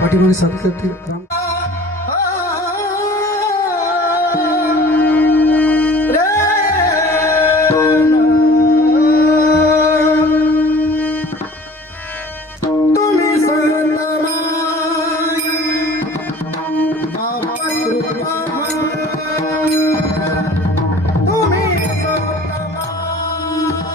पाठीमागे सातत्य राम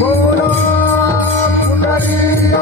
बोला पुंडरी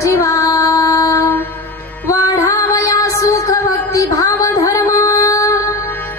जीवा वाढावया सुख भक्ती भाव धर्म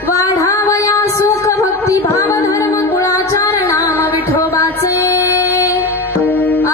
वाढावया सुख भक्ती भाव धर्म कुळाचार नाम विठोबाचे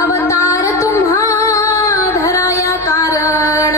अवतार तुम्हा धराया कारण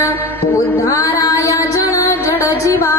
उद्धाराया जन जड जीवा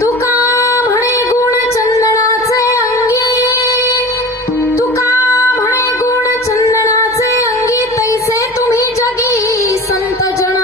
तुका म्हणे गुण चंदनाचे अंगी तुका म्हणे गुण चंदनाचे अंगी तैसे तुम्ही जगी संत जन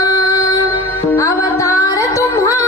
अवतार तुम्हा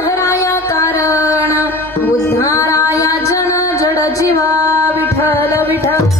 धराया कारण उद्धाराया जन जड जीवा विठ्ठल विठ्ठल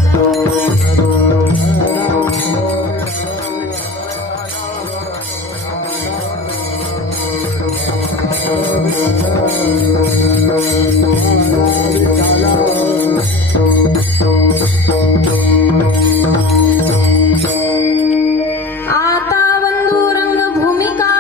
आता वंदू रंग भूमिका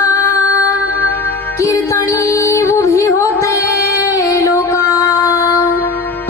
कीर्तनी उभी होते लोका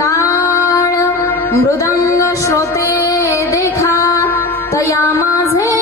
टाळ मृदंग श्रोते देखा तया माझे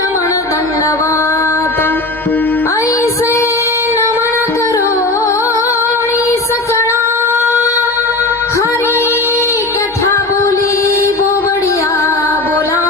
नमन दंडवत ऐसे नमन करोणी सकळा हरी कथा बोली गोवडिया बोला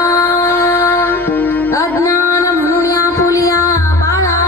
अज्ञान म्हणून या फुलिया बाळा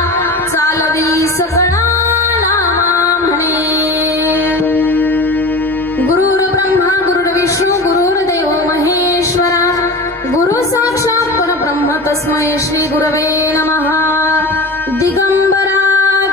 चालवी सकळा नामा म्हणे गुरुर ब्रह्मा गुरुर विष्णू गुरुर्देव महेश्वरा गुरु साक्षात परब्रह्म तस्मै श्री गुरवे नमः दिगंबरा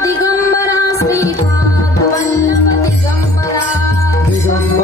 दिगंबरा श्रीपाद वल्लभ दिगंबरा दिगंबरा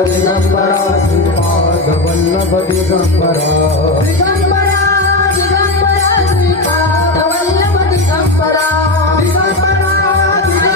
दिगंबरा श्रीपाद वल्लभ दिगंबरा दिगंबरा दिगंबरा श्रीपाद वल्लभ दिगंबरा दिगंबरा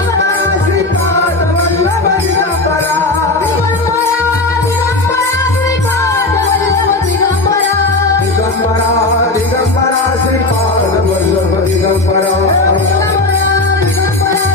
दिगंबरा श्रीपाद वल्लभ दिगंबरा दिगंबरा दिगंबरा श्रीपाद वल्लभ दिगंबरा दिगंबरा दिगंबरा श्रीपाद वल्लभ दिगंबरा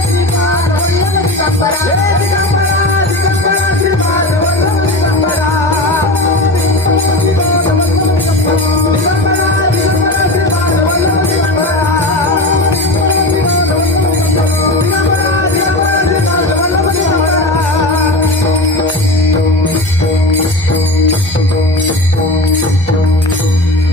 दिगंबरा दिगंबरा श्रीपाद वल्लभ दिगंबरा दिगंबरा दिगंबरा श्रीपाद वल्लभ दिगंबरा दिगंबरा दिगंबरा श्रीपाद वल्लभ दिगंबरा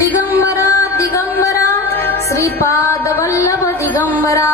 दिगंबरा दिगंबरा श्रीपाद वल्लभ दिगंबरा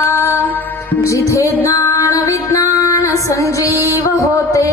जिथे ज्ञान विज्ञान संजीव होते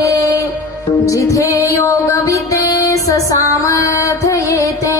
जिथे योग विद्येस सामर्थ्य येते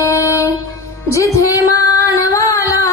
जिथे मानवाला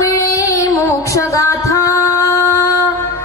मिळे मोक्ष गाथा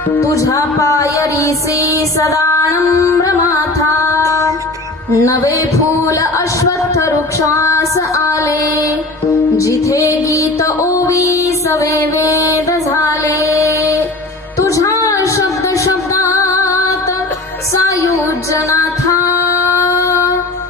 तुझ्या पायरीसी सदा नम्र माथा नवे फूल अश्वत्थ वृक्षास आले जिथे गीत ओवी सवे वेद झाले तुझ्या शब्द शब्दात सायुज्यनाथा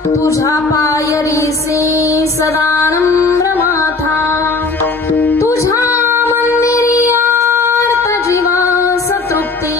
तुझ्या पायरीसी सदा नम्र माथा तुझ्या मंदिरी आर्त जीवा संतृप्ती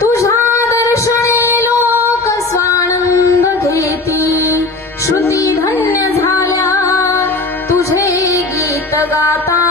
तुझ्या दर्शने लोक स्वानंद घेती श्रुती धन्य झाल्या तुझे गीत गाता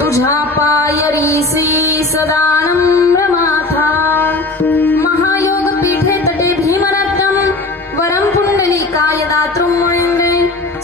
तुझ्या पायरीसी सदा नम्र माथा महायोग पीठे तटे भीमरत्नम वरम पुंडलिकाय दातृम मुनीन्द्रे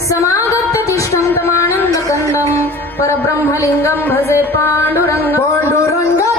समागत्य तिष्ठं तमानंद कंदम परब्रह्मलिंगम भजे पांडुरंग पांडुरंग पांडुरंगा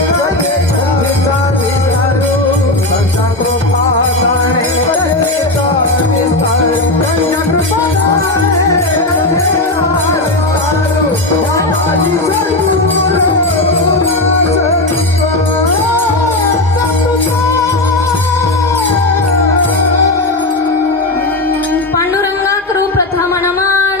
पांडुरंगा करू प्रथम नमन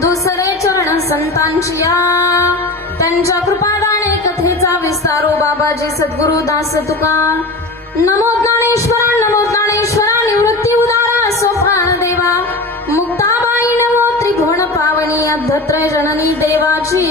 दुसरे चरण संतांची या त्यांच्या कृपादाने कथेचा विस्तारो बाबाजी सद्गुरु दास तुका नमो ज्ञानेश्वरा निवृत्ती उदारा सोपान देवा मुक्ताबाई नमो त्रिभुवन पावनी अध्यत्र जननी देवाची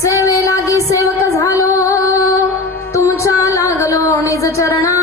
सेवे लागी सेवक झालो तुमच्या लागलो निज चरणा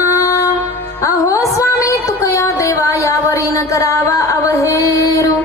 अहो स्वामी तुकया देवा यावरी न करावा अवहेरू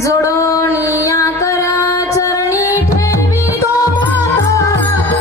जोडोनी या करा चरणी ठेवी तो माता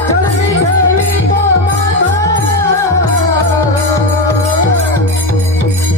चरणी ठेवी तो माता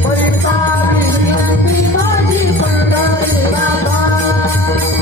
परितारी विनंती माझी पंढरी नाथा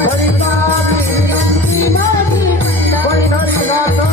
परितारी विनंती माझी पंढरी नाथा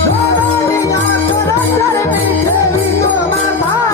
जोडोनी या करा चरणी ठेवी तो माता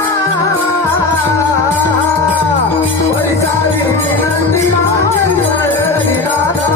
परितारी विनंती माझी पंढरी नाथा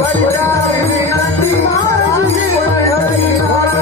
परितारी विनंती माझी पंढरी नाथा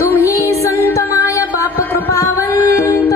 तुम्ही संत माय बाप कृपावंत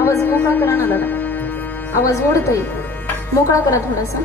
आवाज मोकळा करा ना दादा आवाज ओढतोय मोकळा करा थोडासा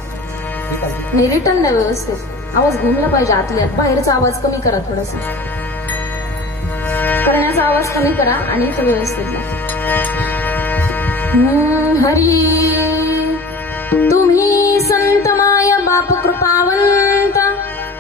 मी रिटर्न द्या व्यवस्थित आवाज घुमला पाहिजे आतल्यात बाहेरचा आवाज कमी करा थोडासा करण्याचा आवाज कमी करा आणि तो व्यवस्थित द्या हरी तुम्ही संत माय बाप कृपावंत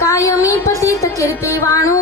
कायमी पतित कीर्ती वाणू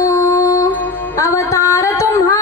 अवतार तुम्हा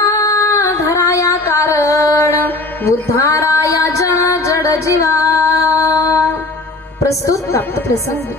धराया कारण उद्धाराया जन जड जीवा प्रस्तुत प्राप्त प्रसंग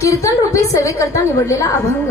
कीर्तन रूपी सेवेकरता निवडलेला अभंग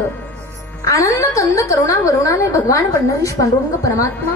आनंद कंद करुणा वरुणालय भगवान पंढरीश पांडुरंग परमात्मा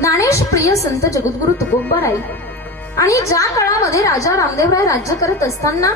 ज्ञानेश प्रिय संत जगद्गुरु तुकोबाराई आणि ज्या काळामध्ये राजा रामदेवराय राज्य करत असताना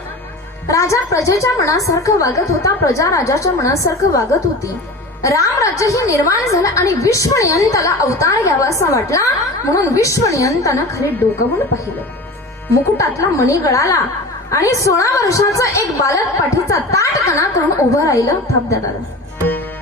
राजा प्रजेच्या मनासारखं वागत होता प्रजा राजाच्या मनासारखं वागत होती राम राज्य हे निर्माण झालं आणि विश्वनियंताला अवतार घ्यावा असा वाटला म्हणून विश्वनियंतानं खाली डोकावून पाहिलं मुकुटातला मणी गळाला आणि 16 वर्षाचं एक बालक पाठीचा ताट कणा करून उभं राहिलं थाप द्या दादा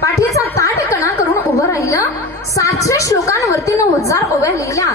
पाठीचा ताट कणा करून उभं राहिलं 700 श्लोकांवरती 9000 ओव्या लिहिल्या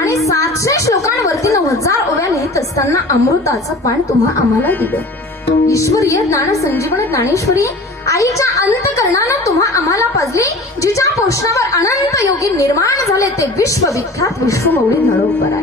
आणि 700 श्लोकांवरती 9000 ओव्या लिहित असताना अमृताचं पान तुम्हा आम्हाला दिलं ईश्वरीय ज्ञान संजीवन ज्ञानेश्वरी आईच्या अंतकरणानं तुम्हा आम्हाला पाजली जिच्या पोषणावर अनंत योगी निर्माण झाले ते विश्वविख्यात विश्वमौली नळोबराय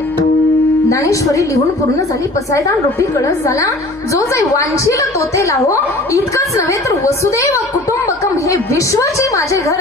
ज्ञानेश्वरी लिहून पूर्ण झाली पसायदान रूपी कळस झाला जो जे वांछील तो ते लाहो इतकंच नव्हे तर वसुदैव कुटुंबकम हे विश्वची माझे घर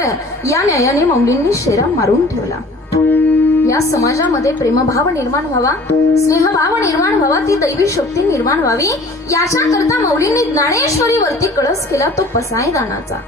या न्यायाने मौलींनी शेरा मारून ठेवला या समाजामध्ये प्रेमभाव निर्माण व्हावा स्नेहभाव निर्माण व्हावा ती दैवी शक्ती निर्माण व्हावी याच्याकरता मौलींनी ज्ञानेश्वरीवरती कळस केला तो पसायदानाचा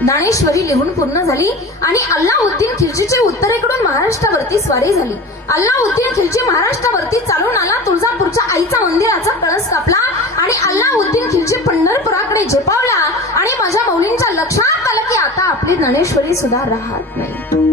ज्ञानेश्वरी लिहून पूर्ण झाली आणि अल्लाउद्दीन खिलजीची उत्तरेकडून महाराष्ट्रावरती स्वारी झाली अल्लाउद्दीन खिलजी महाराष्ट्रावरती चालून आला तुळजापूरच्या आईचा मंदिराचा कळस कापला आणि अल्लाउद्दीन खिलजी पंढरपुराकडे झेपावला आणि माझ्या मौलींच्या लक्षात आलं की आता आपली ज्ञानेश्वरी सुद्धा राहत नाही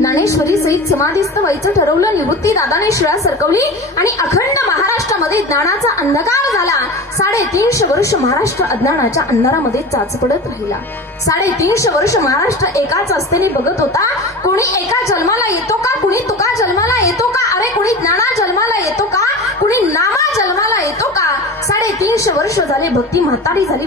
ज्ञानेश्वरी सहित समाधीस्थ व्हायचं ठरवलं निवृत्ती दादाने शिळा सरकवली आणि अखंड महाराष्ट्रामध्ये ज्ञानाचा अंधकार झाला 350 वर्ष महाराष्ट्र अज्ञानाच्या अंधारामध्ये चाच पडत राहिला 350 वर्ष महाराष्ट्र एकाच असतेने बघत होता कोणी एका जन्माला येतो का कुणी तुका जन्माला येतो का अरे कुणी ज्ञाना जन्माला येतो का कुणी नामा जन्माला येतो का 350 वर्ष झाले भक्ती म्हातारी झाली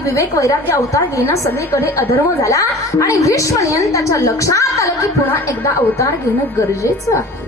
विवेक वैराग्य अवतार घेणं सगळीकडे अधर्म झाला आणि विश्वनियंताच्या लक्षात आलं की पुन्हा एकदा अवतार घेणं गरजेचं आहे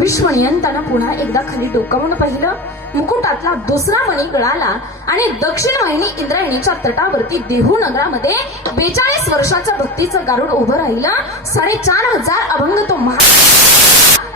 विश्वनियंतानं पुन्हा एकदा खाली डोकावून पाहिलं मुकुटातला दुसरा मणी गळाला आणि दक्षिण वाहिनी इंद्रायणीच्या तटावरती देहू नगरामध्ये 42 वर्षाचं भक्तीचं गारुड उभं राहिलं 4500 अभंग तो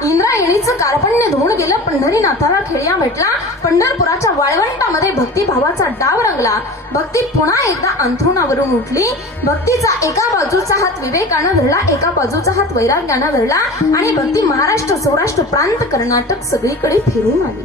इंद्रायणीचं कार्पण्य धुवून गेलं. पंढरीनाथाला खेळ्या भेटला. पंढरपुराच्या वाळवंटामध्ये भक्तिभावाचा डाव रंगला. भक्ती पुन्हा एकदा अंथरुणावरून उठली. भक्तीचा एका बाजूचा हात विवेकानं धरला, एका बाजूचा हात वैराग्यानं धरला आणि भक्ती महाराष्ट्र, सौराष्ट्र, प्रांत, कर्नाटक सगळीकडे फिरून आली.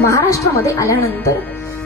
महाराष्ट्रामध्ये आल्यानंतर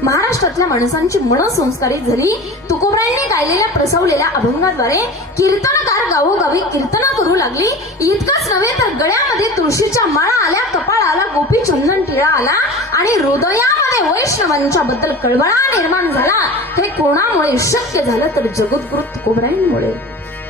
महाराष्ट्रातल्या माणसांची मन संस्कारित झाली. तुकोबरायांनी गायलेल्या प्रसवलेल्या अभंगाद्वारे कीर्तनकार गावोगावी कीर्तन करू लागली. इतकंच नव्हे तर गळ्यामध्ये तुळशीच्या माळा आल्या, कपाळाला गोपी चंदन टिळा आला आणि हृदयामध्ये वैष्णवांच्या बद्दल कळवळा निर्माण झाला. हे कोणामुळे शक्य झालं तर जगद्गुरु तुकोबरायांमुळे.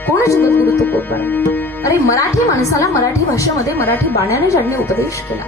कोण जगद्गुरु तुकोबराय? अरे मराठी माणसाला मराठी भाषेमध्ये मराठी बाण्याने ज्यांनी उपदेश केला.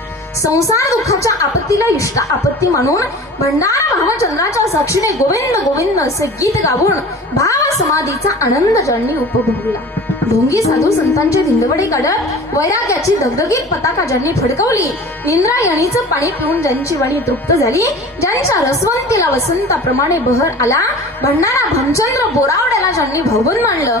संसार दुःखाच्या आपत्तीला इष्ट आपत्ती मानून भंडारा भावचंद्राच्या साक्षीने गोविंद गोविंद असे गीत गाऊन भाव समाधीचा आनंद ज्यांनी उपभोगला. ढोंगी साधू संतांचे धिंडवडे काढत वैराग्याची धगधगीत पताका ज्यांनी फडकवली. इंद्रायणीचं पाणी पिऊन ज्यांची वाणी तृप्त झाली, ज्यांच्या रसवंतीला वसंताप्रमाणे बहर आला. भंडारा भामचंद्र बोरावड्याला ज्यांनी भावून मांडलं,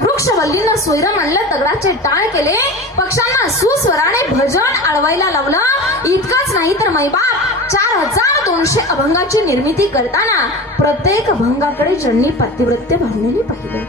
वृक्षवल्लींना सोयरं मांडलं, दगडाचे टाळ केले, पक्षांना सुस्वराने भजन आळवायला लावलं. इतकंच नाही तर मैबाप 4200 अभंगाची निर्मिती करताना प्रत्येक अभंगाकडे ज्यांनी पातिव्रत्य भावनेने पाहिलं.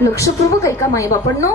लक्षपूर्वक ऐका मायबापांनो,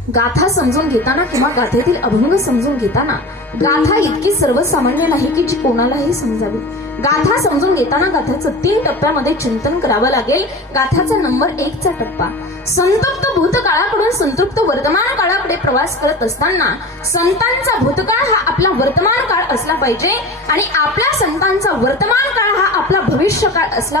गाथा समजून घेताना किंवा गाथेतील अभंग समजून घेताना गाथा इतकी सर्वसामान्य नाही की जी कोणालाही समजावी. गाथा समजून घेताना गाथाचं 3 टप्प्यामध्ये चिंतन करावं लागेल. गाथाचा नंबर 1 चा टप्पा, संतप्त भूतकाळाकडून संतृप्त वर्तमान काळाकडे प्रवास करत असताना संतांचा भूतकाळ हा आपला वर्तमान काळ असला पाहिजे आणि आपल्या संतांचा वर्तमान काळ हा आपला भविष्य काळ असला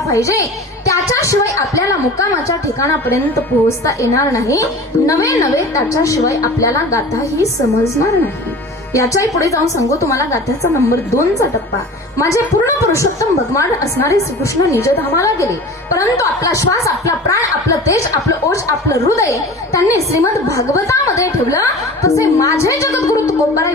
पाहिजे. त्याच्याशिवाय आपल्याला मुक्कामाच्या ठिकाणापर्यंत पोहोचता येणार नाही. नवे नवे त्याच्याशिवाय आपल्याला गाथा ही समजणार नाही. याच्याही पुढे जाऊन सांगू तुम्हाला गाथ्याचा नंबर 2 चा टप्पा. माझे पूर्ण पुरुषोत्तम भगवान असणारे श्रीकृष्ण निजधामाला गेले, परंतु आपला श्वास, आपला प्राण, आपलं तेज, आपलं ओज, आपलं हृदय त्यांनी श्रीमद भागवतामध्ये ठेवलं. तसे माझे जगद्गुरु तुकोबराय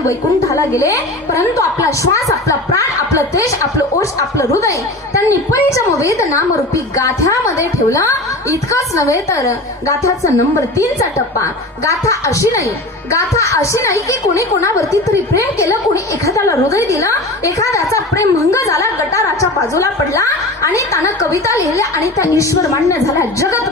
वैकुंठाला गेले, परंतु आपला श्वास, आपला प्राण, आपलं तेज, आपलं ओज, आपलं हृदय त्यांनी पंचमवेद नामरूपी गाथ्यामध्ये ठेवलं. इतकंच नव्हे तर गाथ्याचा नंबर 3 चा टप्पा. गाथा अशी नाही की कोणी कोणावरती तरी प्रेम केलं, कोणी एखाद्याला हृदय दिलं, एखाद्याचा प्रेम भंग झाला, गटाराच्या बाजूला पडला आणि त्यानं कविता लिहिल्या आणि त्या ईश्वर मान्य झाल्या, जगत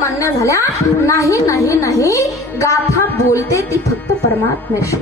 मान्य झाल्या. नाही नाही नाही, गाथा बोलते ती फक्त परमात्म्याशी.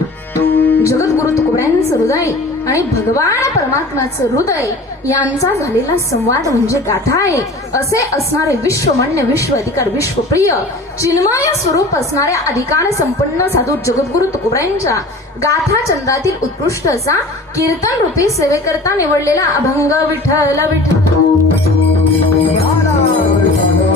जगद्गुरु तुकोबरायांचं हृदय आणि भगवान परमात्म्याचं हृदय यांचा झालेला संवाद म्हणजे गाथा आहे. असे असणारे विश्वमान्य, विश्व अधिकार, विश्वप्रिय, चिन्मय स्वरूप असणाऱ्या अधिकार संपन्न साधू जगद्गुरु तुकोबरायांच्या गाथा चंद्रातील उत्कृष्ट असा कीर्तन रूपी सेवेकरता निवडलेला अभंग विठ्ठल विठ्ठल.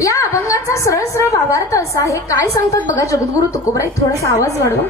या अभंगाचा सरळ सरळ भावार्थ असा आहे. काय सांगतात बघा जगद्गुरु तुकोबराय, थोडासा आवाज वाढवा.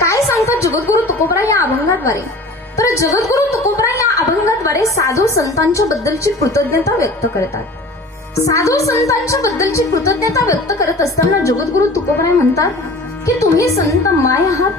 काय सांगतात जगद्गुरु तुकोबराय या अभंगाद्वारे? तर जगद्गुरु तुकोबराय या अभंगाद्वारे साधू संतांच्या बद्दलची कृतज्ञता व्यक्त करतात. साधू संतांच्या बद्दलची कृतज्ञता व्यक्त करत असताना जगद्गुरु तुकोबराय म्हणतात की तुम्ही संत माय आहात,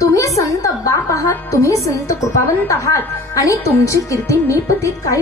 तुम्ही संत बाप आहात, तुम्ही संत कृपावंत आहात आणि तुमची कीर्ती निपतीत काय.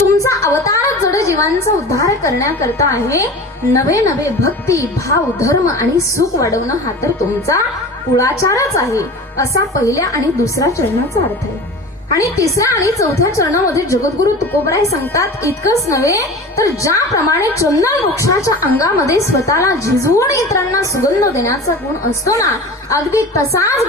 तुमचा अवतार जड जीवांचा उद्धार करण्याकरता आहे. नवे नवे भक्ती, भाव, धर्म आणि सुख वाढवणं हा तर तुमचा कुळाचारच आहे, असा पहिल्या आणि दुसऱ्या चरणाचा अर्थ आहे. आणि तिसऱ्या आणि चौथ्या चरणामध्ये जगद्गुरु तुकोबराय सांगतात इतकंच नव्हे तर ज्याप्रमाणे चंदन वृक्षाच्या अंगामध्ये स्वतःला झिजवून इतरांना सुगंध देण्याचा गुण असतो ना, अगदी तसाच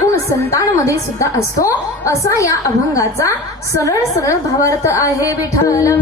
गुण संतांमध्ये सुद्धा असतो, असा या अभंगाचा सरळ सरळ भावार्थ आहे. विठ्ठल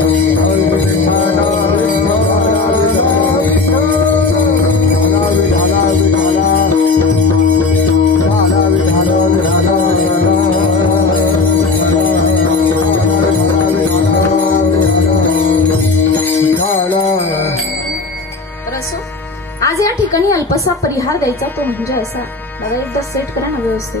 आज या ठिकाणी अल्पसा परिहार द्यायचा तो म्हणजे असा. बघा एकदा सेट करा ना व्यवस्थित.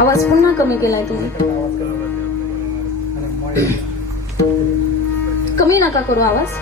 आवाज पुन्हा कमी केलाय तुम्ही, कमी नका करू आवाज.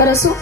तर असो,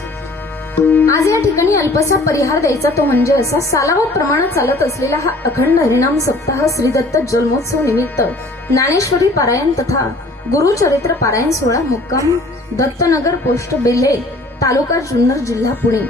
आज या ठिकाणी अल्पसा परिहार द्यायचा, तो म्हणजे असा. सालावत प्रमाणात चालत असलेला हा अखंड हरिनाम सप्ताह श्री दत्त जन्मोत्सव निमित्त ज्ञानेश्वरी पारायण तथा गुरुचरित्र पारायण सोहळा मुक्काम दत्तनगर पोस्ट बेल्हे तालुका जुन्नर जिल्हा पुणे.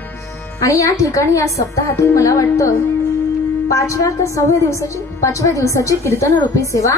आणि या ठिकाणी या सप्ताहातील मला वाटतं 5व्या का 6व्या दिवसाची 5व्या दिवसाची कीर्तन रूपी सेवा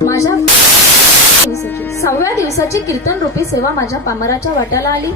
माझ्या 6व्या दिवसाची कीर्तन रूपी सेवा माझ्या पामराच्या वाट्याला आली.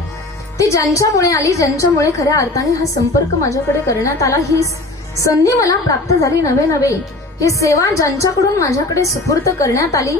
ती ज्यांच्यामुळे आली, ज्यांच्यामुळे खऱ्या अर्थाने हा संपर्क माझ्याकडे करण्यात आला, ही संधी मला प्राप्त झाली. नवे ही सेवा ज्यांच्याकडून माझ्याकडे सुपूर्त करण्यात आली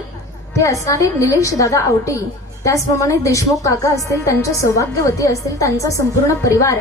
ते असणारे निलेश दादा आवटी, त्याचप्रमाणे देशमुख काका असतील, त्यांच्या सौभाग्यवती असतील, त्यांचा संपूर्ण परिवार,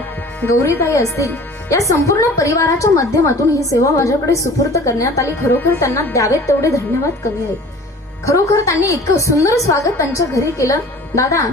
गौरीताई असतील, या संपूर्ण परिवाराच्या माध्यमातून ही सेवा माझ्याकडे सुपूर्त करण्यात आली. खरोखर त्यांना द्यावेत तेवढे धन्यवाद कमी आहेत. खरोखर त्यांनी इतकं सुंदर स्वागत त्यांच्या घरी केलं. दादा,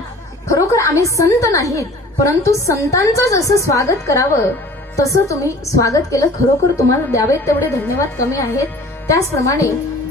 खरोखर आम्ही संत नाहीत, परंतु संतांचं जसं स्वागत करावं तसं तुम्ही स्वागत केलं. खरोखर तुम्हाला द्यावेत तेवढे धन्यवाद कमी आहेत. त्याचप्रमाणे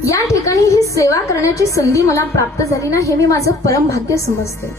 या ठिकाणी ही सेवा करण्याची संधी मला प्राप्त झाली ना, हे मी माझं परमभाग्य समजते.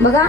बघा,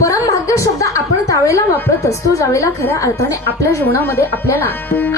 परमभाग्य शब्द आपण त्यावेळेला वापरत असतो ज्यावेळेला खऱ्या अर्थाने आपल्या जीवनामध्ये आपल्याला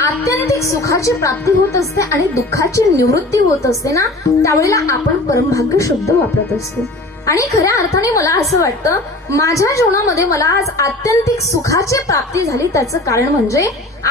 आत्यंतिक सुखाची प्राप्ती होत असते आणि दुःखाची निवृत्ती होत असते ना, त्यावेळेला आपण परमभाग्य शब्द वापरत असतो. आणि खऱ्या अर्थाने मला असं वाटतं, माझ्या जीवनामध्ये मला आज आत्यंतिक सुखाची प्राप्ती झाली. त्याचं कारण म्हणजे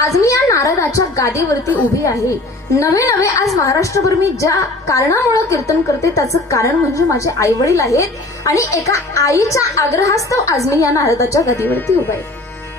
आज मी या नारदाच्या गादीवरती उभी आहे. नवे आज महाराष्ट्रभर मी ज्या कारणामुळे कीर्तन करते त्याचं कारण म्हणजे माझे आई वडील आहेत आणि एका आईच्या आग्रहास्तव आज मी या नारदाच्या गादीवरती उभा आहे.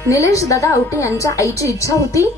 निलेश दादा आवटे यांच्या आईची इच्छा होती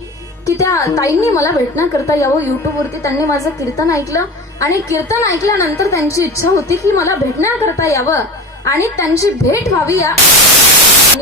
की त्या ताईंनी मला भेटण्याकरता यावं. युट्यूबवरती त्यांनी माझं कीर्तन ऐकलं आणि कीर्तन ऐकल्यानंतर त्यांची इच्छा होती की मला भेटण्याकरता यावं आणि त्यांची भेट व्हावी.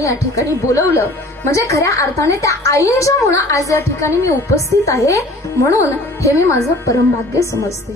या ठिकाणी बोलवलं म्हणजे खऱ्या अर्थाने त्या आईंच्या मुळे आज या ठिकाणी मी उपस्थित आहे, म्हणून हे मी माझं परमभाग्य समजते.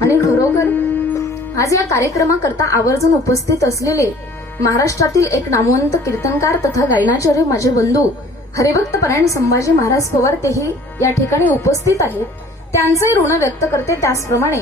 आणि खरोखर आज या कार्यक्रमाकरता आवर्जून उपस्थित असलेले महाराष्ट्रातील एक नामवंत कीर्तनकार तथा गायनाचार्य माझे बंधू हरिभक्त परायण संभाजी महाराज पवार, तेही या ठिकाणी उपस्थित आहेत. त्यांचे ऋण व्यक्त करते. त्याचप्रमाणे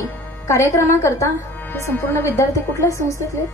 कार्यक्रमाकरता हे संपूर्ण विद्यार्थी कुठल्या संस्थेतले?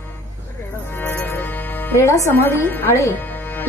रेडा समाधी आळे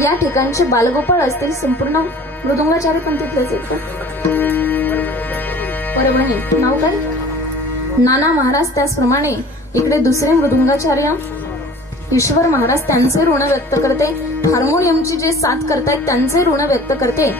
या ठिकाणचे बालगोपाळ असतील. संपूर्ण मृदुंगाचार्य पण तिथलेच आहेत का? परभणी नाव काय? नाना महाराज. त्याचप्रमाणे इकडे दुसरे मृदुंगाचार्य ईश्वर महाराज, त्यांचे ऋण व्यक्त करते. हार्मोनियमची जे साथ करतायत त्यांचे ऋण व्यक्त करते.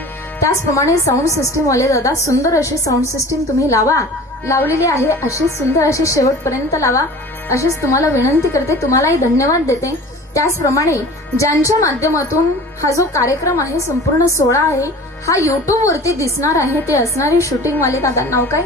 त्याचप्रमाणे साऊंड सिस्टीम वाले दादा, सुंदर अशी साऊंड सिस्टीम तुम्ही लावलेली आहे, अशी सुंदर अशी शेवटपर्यंत लावा, अशीच तुम्हाला विनंती करते. तुम्हालाही धन्यवाद देते. त्याचप्रमाणे ज्यांच्या माध्यमातून हा जो कार्यक्रम आहे, संपूर्ण सोहळा आहे, हा युट्यूब वरती दिसणार आहे, ते असणारे शूटिंग वाले दादा, नाव काय?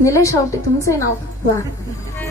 निलेश आवटे. तुमचे नाव? वा,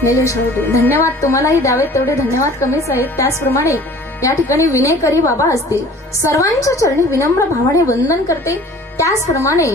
निलेश आवटे. धन्यवाद. तुम्हालाही द्यावेत तेवढे धन्यवाद कमीच आहेत. त्याचप्रमाणे या ठिकाणी विनेकरी बाबा असतील, सर्वांच्या चरणी विनम्र भावाने वंदन करते. त्याचप्रमाणे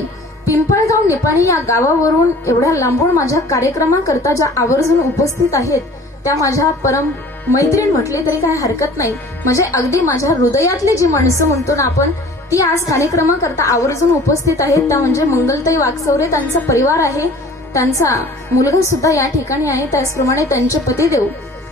पिंपळगाव निपाणी या गावावरून एवढ्या लांबून माझ्या कार्यक्रमाकरता ज्या आवर्जून उपस्थित आहेत त्या माझ्या परम मैत्रीण म्हटली तरी काही हरकत नाही. म्हणजे अगदी माझ्या हृदयातली जी माणसं म्हणतो ना आपण, ती आज कार्यक्रमाकरता आवर्जून उपस्थित आहेत. त्या म्हणजे मंगलताई वाकसवरे, त्यांचा परिवार आहे, त्यांचा मुलगा सुद्धा या ठिकाणी आहे. त्याचप्रमाणे त्यांचे पतिदेव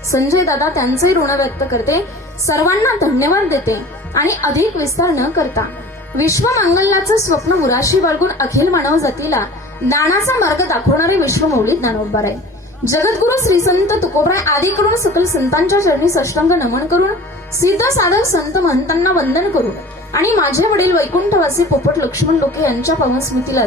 संजय दादा, त्यांचंही ऋण व्यक्त करते. सर्वांना धन्यवाद देते. आणि अधिक विस्तार न करता विश्वमंगलाचं स्वप्न मुराशी बाळगून अखिल मानव जातीला दानाचा मार्ग दाखवणारे विश्वमौली ज्ञानोबा आहे. जगद्गुरु श्री संत तुकोबराय आदीकडून सकल संतांच्या चरणी साष्टांग नमन करून, सिद्ध साधक संत महंतांना वंदन करून आणि माझे वडील वैकुंठवासी पोपट लक्ष्मण लोके यांच्या पावन स्मृतीला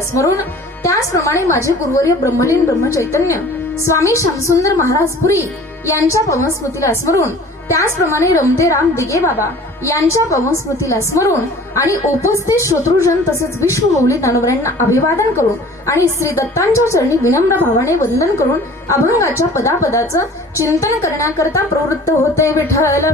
स्मरून, त्याचप्रमाणे माझे गुरुवर्य ब्रह्मलीन ब्रह्मचैतन्य स्वामी श्यामसुंदर महाराज पुरी यांच्या पावन स्मृतीला स्मरून, त्याचप्रमाणे रमतेराम दिगे बाबा यांच्या पावन स्मृतीला स्मरून आणि उपस्थित श्रोतृजन तसेच विश्वमौली ज्ञानोबरायांना अभिवादन करून आणि श्री दत्तांच्या चरणी विनम्र भावाने वंदन करून अभंगाच्या पदापदाचं चिंतन करण्याकरता प्रवृत्त होते. विठ्ठल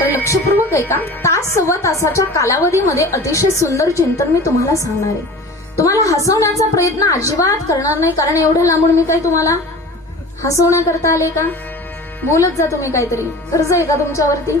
तर लक्षपूर्वक ऐका. तास सव्वा तासाच्या कालावधीमध्ये अतिशय सुंदर चिंतन मी तुम्हाला सांगणार आहे. तुम्हाला हसवण्याचा प्रयत्न अजिबात करणार नाही, कारण एवढ्या लांबून मी काही तुम्हाला हसवण्याकरता आले का? बोलत जा तुम्ही काहीतरी. कर्ज आहे का तुमच्यावरती?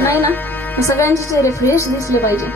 नाही ना? सगळ्यांचे चेहरे फ्रेश दिसले पाहिजे.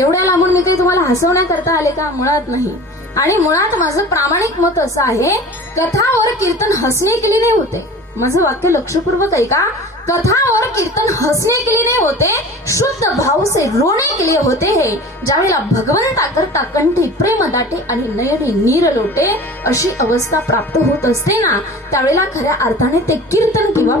एवढ्या लांबून मी काही तुम्हाला हसवण्याकरता आले का? मुळात नाही. आणि मुळात माझं प्रामाणिक मत असं आहे, कथावर कीर्तन हसणे केलीने होते. माझं वाक्य लक्षपूर्वक ऐका. कथावर कीर्तन हसणे केलीने होते, शुद्ध भाव से रोणे केले होते हे. ज्यावेळेला भगवंता करता कंठी प्रेम दाटे आणि नयने नीर लोटे अशी अवस्था प्राप्त होत असते ना, त्यावेळेला खऱ्या अर्थाने ते कीर्तन किंवा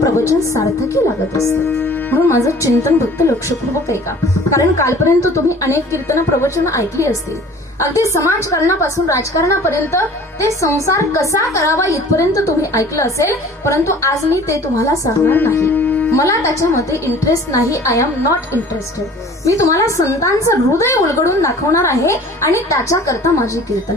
प्रवचन सार्थकी लागत असतं. म्हणून माझं चिंतन फक्त लक्षपूर्वक ऐका. कारण कालपर्यंत तुम्ही अनेक कीर्तन प्रवचन ऐकली असतील. अगदी समाजकारणापासून राजकारणापर्यंत ते संसार कसा करावा इथपर्यंत तुम्ही ऐकलं असेल. परंतु आज मी ते तुम्हाला सांगणार नाही. मला त्याच्यामध्ये इंटरेस्ट नाही. I am not interested. मी तुम्हाला संतांचं हृदय उलगडून दाखवणार आहे आणि त्याच्याकरता माझी कीर्तन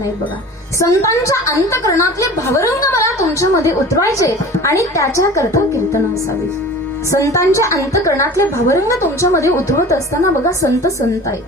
आहेत. बघा, संतांच्या अंतकरणातले भावरंग मला तुमच्यामध्ये उतरवायचे आणि त्याच्याकरता कीर्तन असावी. संतांच्या अंतकरणातले भावरंग तुमच्यामध्ये उतरवत असताना बघा, संत संत आहे.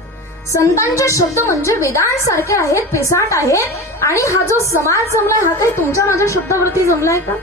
संतांचे शब्द म्हणजे वेदांसारखे आहेत, पिसाट आहेत. आणि हा जो समाज जमलाय हा काही तुमच्या माझ्या शब्दावरती जमलाय का?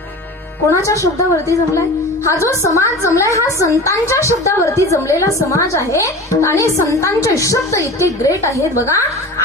कोणाच्या शब्दावरती जमलाय? हा जो समाज जमलाय हा संतांच्या शब्दावरती जमलेला समाज आहे. आणि संतांचे शब्द इतके ग्रेट आहेत. बघा,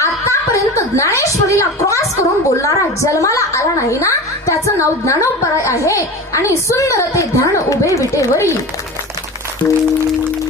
आतापर्यंत ज्ञानेश्वरीला क्रॉस करून बोलणारा जन्माला आला नाही ना, त्याचं नाव ज्ञानोबराय आहे. आणि सुंदर ते ध्यान उभे विटेवरी.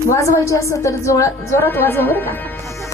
वाजवायचे असं तर जोरात वाजव बरं का.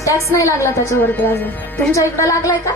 टॅक्स नाही लागला त्याच्यावरती अजून. तुमच्या इकडे लागलाय का?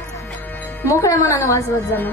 मोकळ्या मनानं वाजवत जाणं.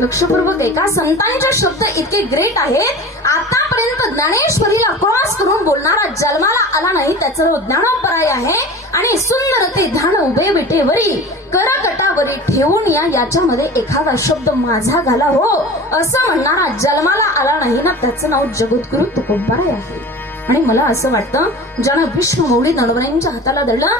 लक्षपूर्वक आहे का? संतांचे शब्द इतके ग्रेट आहेत. आतापर्यंत ज्ञानेश्वरीला क्रॉस करून बोलणारा जन्माला आला नाही, त्याचं ज्ञानोबराय आहे. आणि सुंदर ते ध्यान उभे विटेवरी करकटावरी ठेवून याच्यामध्ये एखादा शब्द माझा घाला हो असं म्हणणारा जन्माला आला नाही ना, त्याचं नाव जगद्गुरु तुकोबाराय आहे. आणि मला असं वाटतं, ज्यानं विश्वमौली ज्ञानोबरायांच्या हाताला धरलं,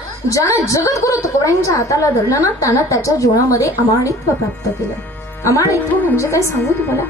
ज्यानं जगद्गुरु तुकोबारायांच्या हाताला धरलं ना, त्यानं त्याच्या जीवनामध्ये अमानित्व प्राप्त केलं. अमानित्व म्हणजे काय सांगू तुम्हाला?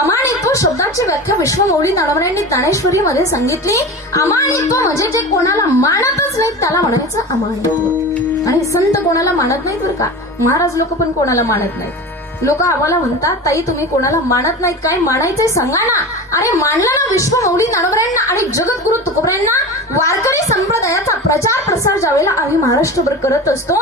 अमानित्व शब्दाची व्याख्या विश्वमौली ज्ञानोबरायांनी ज्ञानेश्वरीमध्ये सांगितली. अमानित्व म्हणजे जे कोणाला मानतच नाहीत त्याला म्हणायचं अमानित्व. आणि संत कोणाला मानत नाहीत बरं का. महाराज लोक पण कोणाला मानत नाहीत. लोक आम्हाला म्हणतात, ताई तुम्ही कोणाला मानत नाहीत, काय मानायचंय सांगा ना. अरे मानलं ना विश्वमौली ज्ञानोबरायांना आणि जगद्गुरु तुकोबारायांना. वारकरी संप्रदायाचा प्रचार प्रसार ज्यावेळेला आम्ही महाराष्ट्रभर करत असतो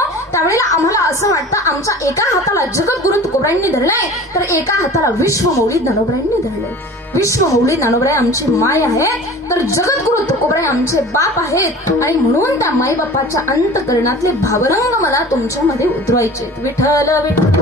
त्यावेळेला आम्हाला असं वाटतं, आमच्या एका हाताला जगद्गुरु तुकोबारायांनी धरलंय तर एका हाताला विश्वमौली ज्ञानोबरायांनी धरलंय. विश्वमौली ज्ञानोबराय आमची माय आहे तर जगद्गुरु तुकोबाराय आमचे बाप आहेत. आणि म्हणून त्या माई बापाच्या अंतकरणातले भावरंग मला तुमच्यामध्ये उतरवायचे. विठ्ठल विठ्ठल.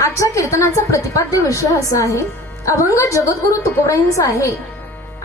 आजच्या कीर्तनाचा प्रतिपाद्य विषय असा आहे, अभंग जगद्गुरु तुकोबारायांचा आहे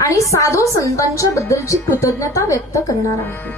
आणि साधू संतांच्या बद्दलची कृतज्ञता व्यक्त करणार आहे.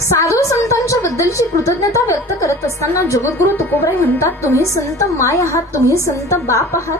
साधू संतांच्या बद्दलची कृतज्ञता व्यक्त करत असताना जगद्गुरु तुकोबाराय म्हणतात, तुम्ही संत माय आहात, तुम्ही संत बाप आहात,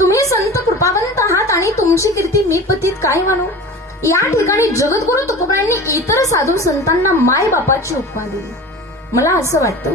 तुम्ही संत कृपावंत आहात आणि तुमची कीर्ती मी पतीत काय मानू. या ठिकाणी जगद्गुरु तुकोबारायांनी इतर साधू संतांना माय बापाची उपमा दिली. मला असं वाटतं,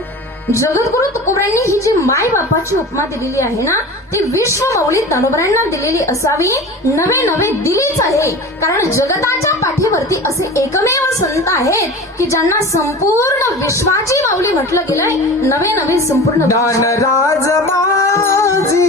जगद्गुरु तुकोबारायांनी ही जी माय बापाची उपमा दिलेली आहे ना, ती विश्वमौली ज्ञानोबरायांना दिलेली असावी. नवे दिलीच आहे. कारण जगताच्या पाठीवरती असे एकमेव संत आहेत की ज्यांना संपूर्ण विश्वाची माऊली म्हटलं गेलंय. नवे संपूर्ण ज्ञानराज माझी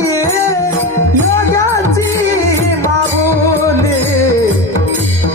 योगाची माऊली.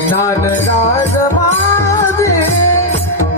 ज्ञानराज माझी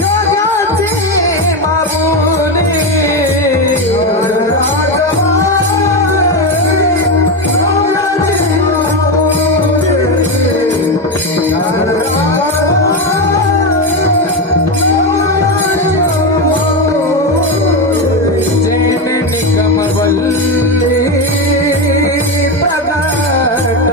योगाची माऊली.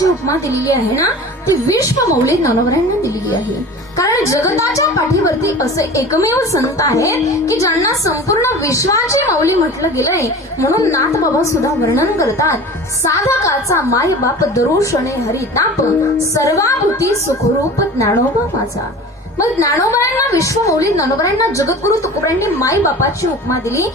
बापाची उपमा दिलेली आहे ना ती विश्वमौली ज्ञानोबरांना दिलेली आहे. कारण जगताच्या पाठीवरती असे एकमेव संत आहेत की ज्यांना संपूर्ण विश्वाची माऊली म्हटलं गेलंय. म्हणून नाथ बाबा सुद्धा वर्णन करतात, साधकाचा माय बाप दरोषणे हरिताप, सर्वाभूती सुखरूप ज्ञानोबा माझा. मग ज्ञानोबरांना विश्वमौली ज्ञानोबरांना जगद्गुरु तुकोबरांनी माई बापाची उपमा दिली.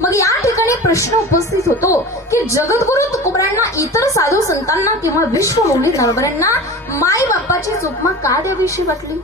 मग या ठिकाणी प्रश्न उपस्थित होतो की जगद्गुरु तुकोबरांना इतर साधू संतांना किंवा विश्वमौली ज्ञानोबरांना माई बापाची उपमा का द्यावीशी वाटली?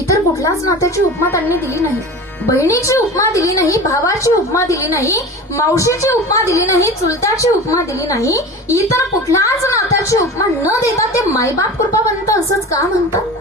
इतर कुठल्याच नात्याची उपमा त्यांनी दिली नाही. बहिणीची उपमा दिली नाही, भावाची उपमा दिली नाही, मावशीची उपमा दिली नाही, चुलत्याची उपमा दिली नाही. इतर कुठल्याच नात्याची उपमा न देता ते मायबाप कृपावंत असंच का म्हणतात?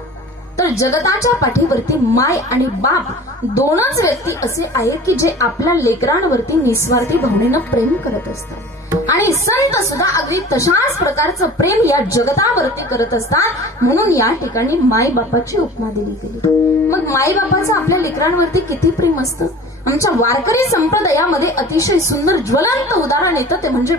तर जगताच्या पाठीवरती माय आणि बाप दोनच व्यक्ती असे आहेत की जे आपल्या लेकरांवरती निस्वार्थी भावनेनं प्रेम करत असतात. आणि संत सुद्धा अगदी तशाच प्रकारचं प्रेम या जगतावरती करत असतात. म्हणून या ठिकाणी माय बापाची उपमा दिली गेली. मग माय बापाचं आपल्या लेकरांवरती किती प्रेम असतं? आमच्या वारकरी संप्रदायामध्ये अतिशय सुंदर ज्वलंत उदाहरण येतं ते म्हणजे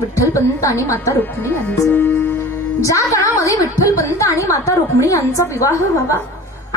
विठ्ठलपंत आणि माता रुक्मिणी यांचं. ज्या काळामध्ये विठ्ठलपंत आणि माता रुक्मिणी यांचा विवाह व्हावा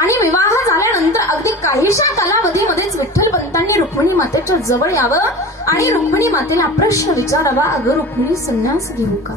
आणि विवाह झाल्यानंतर अगदी काहीशा कालावधीमध्येच विठ्ठलपंतांनी रुक्मिणी मातेच्या जवळ यावं आणि रुक्मिणी मातेला प्रश्न विचारावा, अगं रुक्मिणी संन्यास घेऊ का?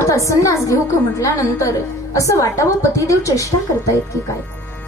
आता संन्यास घेऊ का म्हटल्यानंतर असं वाटावं पतिदेव चेष्टा करतायत की काय?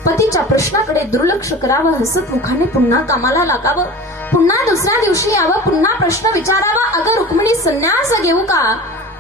पतीच्या प्रश्नाकडे दुर्लक्ष करावं, हसत मुखाने पुन्हा कामाला लागावं, पुन्हा दुसऱ्या दिवशी यावं, पुन्हा प्रश्न विचारावा, अगं रुक्मिणी संन्यास घेऊ का?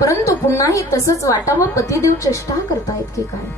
परंतु पुन्हाही तसंच वाटावं पतिदेव चेष्टा करतायत की काय?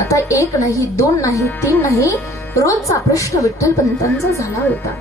आता एक नाही, दोन नाही, तीन नाही, रोजचा प्रश्न विठ्ठलपंतांचा झाला होता.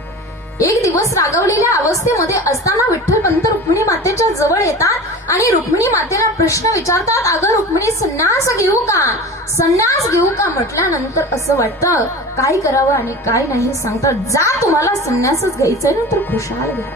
एक दिवस रागवलेल्या अवस्थेमध्ये असताना विठ्ठलपंत रुक्मिणी मातेच्या जवळ येतात आणि रुक्मिणी मातेला प्रश्न विचारतात, अगं रुक्मिणी संन्यास घेऊ का? संन्यास घेऊ का म्हटल्यानंतर असं वाटतं काय करावं आणि काय नाही सांगतात, जा तुम्हाला संन्यासच घ्यायचंय ना तर खुशाल घ्या.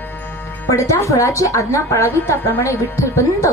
पडत्या फळाची आज्ञा पाळावी त्याप्रमाणे विठ्ठलपंत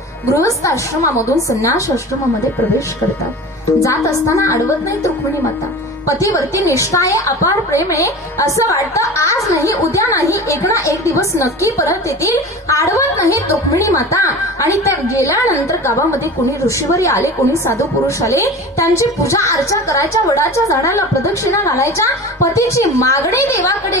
गृहस्थ आश्रमामधून संन्यास आश्रमामध्ये प्रवेश करतात. जात असताना अडवत नाही रुक्मिणी माता. पतीवरती निष्ठा आहे, अपार प्रेम आहे. असं वाटतं आज नाही, उद्या नाही, एक ना एक दिवस नक्की परत येतील. अडवत नाही रुक्मिणी माता. आणि त्या गेल्यानंतर गावामध्ये कोणी ऋषीवरी आले, कोणी साधू पुरुष आले, त्यांची पूजा अर्चा करायच्या, वडाच्या झाडाला प्रदक्षिणा घालायच्या, पतीची मागणी देवाकडे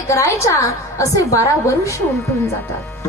करायच्या. असे 12 वर्ष उलटून जातात.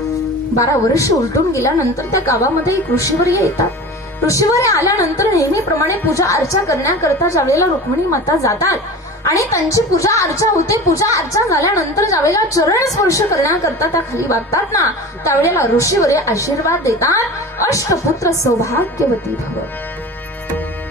12 वर्ष उलटून गेल्यानंतर त्या गावामध्ये एक ऋषीवरी येतात. ऋषीवरी आल्यानंतर नेहमीप्रमाणे पूजा अर्चा करण्याकरता ज्यावेळेला रुक्मिणी माता जातात आणि त्यांची पूजा अर्चा होते. पूजा अर्चा झाल्यानंतर ज्यावेळेला चरण स्पर्श करण्याकरता त्या खाली वागतात ना त्यावेळेला ऋषीवरी आशीर्वाद देतात, अष्टपुत्र सौभाग्यवती भव.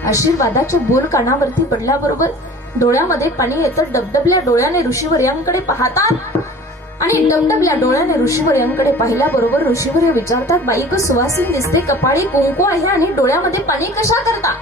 आशीर्वादाचे बोल कानावरती पडल्याबरोबर डोळ्यामध्ये पाणी येतं. डबडबल्या डोळ्याने ऋषीवर्यांकडे पाहतात आणि डबडबल्या डोळ्याने ऋषीवर्यांकडे पाहिल्याबरोबर ऋषीवर्य विचारतात, बाई ग सुवासीन दिसते, कपाळी कुंकू आहे आणि डोळ्यामध्ये पाणी कशा करता?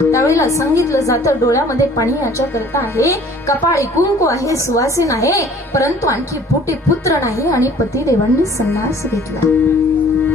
त्यावेळेला सांगितलं जातं डोळ्यामध्ये पाणी याच्या करता आहे, कपाळी कुंकू आहे, सुवासीन आहे, परंतु आणखी पोटी पुत्र नाही आणि पतिदेवांनी संन्यास घेतला.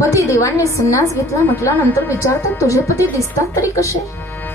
पतिदेवांनी संन्यास घेतला म्हटल्यानंतर विचारतात, तुझे पती दिसतात तरी कसे?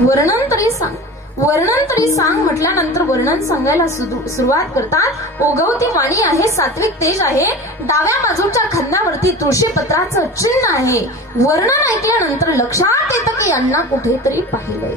वर्णन तरी सांग, वर्णन तरी सांग म्हटल्यानंतर वर्णन सांगायला सुरुवात करतात. ओगवती वाणी आहे, सात्विक तेज आहे, डाव्या बाजूच्या खांद्यावरती तुळशीपत्राचं चिन्ह आहे. वर्णन ऐकल्यानंतर लक्षात येतं की यांना कुठेतरी पाहिलंय,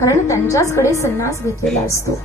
कारण त्यांच्याचकडे संन्यास घेतलेला असतो.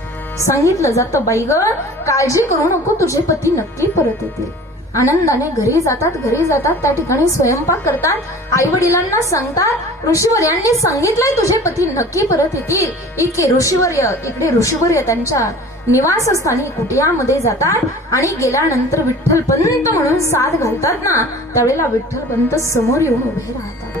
सांगितलं जातं, बाई ग काळजी करू नको, तुझे पती नक्की परत येतील. आनंदाने घरी जातात. घरी जातात त्या ठिकाणी स्वयंपाक करतात, आई वडिलांना सांगतात, ऋषीवर्यांनी सांगितलंय तुझे पती नक्की परत येतील. इकडे ऋषीवर्य त्यांच्या निवासस्थानी कुटियामध्ये जातात आणि गेल्यानंतर विठ्ठलपंत म्हणून साथ घालतात ना त्यावेळेला विठ्ठलपंत समोर येऊन उभे राहतात.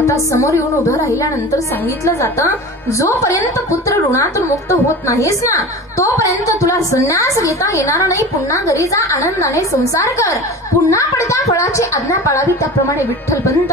आता समोर येऊन उभं राहिल्यानंतर सांगितलं जातं, जोपर्यंत पुत्र ऋणातून मुक्त होत नाहीस ना तोपर्यंत तुला संन्यास घेता येणार नाही. पुन्हा घरी जा, आनंदाने संसार कर, पुन्हा पडत्या फळाची आज्ञा पाळावी. त्याप्रमाणे विठ्ठलपंत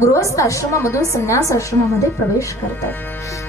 गृहस्थ आश्रमामधून संन्यास आश्रमामध्ये प्रवेश करतात.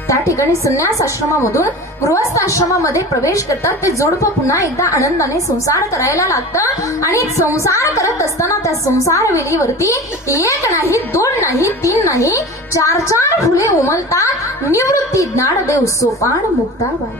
त्या ठिकाणी संन्यास आश्रमामधून गृहस्थ आश्रमामध्ये प्रवेश करतात. ते जोडपं पुन्हा एकदा आनंदाने संसार करायला लागतं आणि संसार करत असताना त्या संसार वेलीवरती एक नाही, दोन नाही, तीन नाही, 4 फुले उमलतात. निवृत्ती ज्ञानदेव सोपान मुक्ताबाई.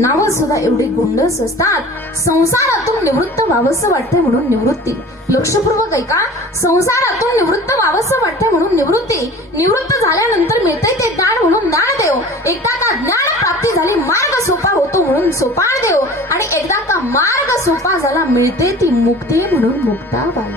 नावं सुद्धा एवढी गोंडस असतात. संसारातून निवृत्त व्हावंसं वाटते म्हणून निवृत्ती. लक्षपूर्वक ऐका, संसारातून निवृत्त व्हावंसं वाटते म्हणून निवृत्ती. निवृत्त झाल्यानंतर मिळते ते ज्ञान म्हणून ज्ञानदेव. एकदा का ज्ञान प्राप्ती झाली मार्ग सोपा होतो म्हणून सोपान देव. आणि एकदा का मार्ग सोपा झाला मिळते ती मुक्ती म्हणून मुक्ताबाई.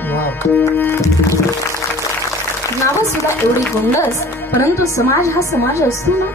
नावं सुद्धा एवढी गोंडस, परंतु समाज हा समाज असतो ना,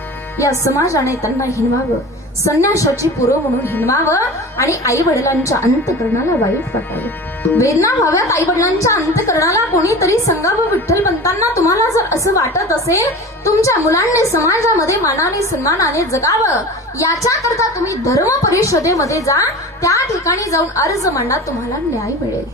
या समाजाने त्यांना हिनवावं, संन्यासाची पुरव म्हणून हिनवावं आणि आई वडिलांच्या अंतकरणाला वाईट वाटावं. वेदना व्हाव्यात आई वडिलांच्या अंतकरणाला कोणीतरी सांगावं. विठ्ठलपंतांना तुम्हाला जर असं वाटत असेल तुमच्या मुलांनी समाजामध्ये मानाने सन्मानाने जगावं, याच्याकरता तुम्ही धर्म परिषदेमध्ये जा, त्या ठिकाणी जाऊन अर्ज मांडा, तुम्हाला न्याय मिळेल.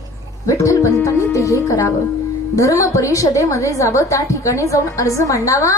विठ्ठलपंतांनी ते हे करावं. धर्म परिषदेमध्ये जावं, त्या ठिकाणी जाऊन अर्ज मांडावा,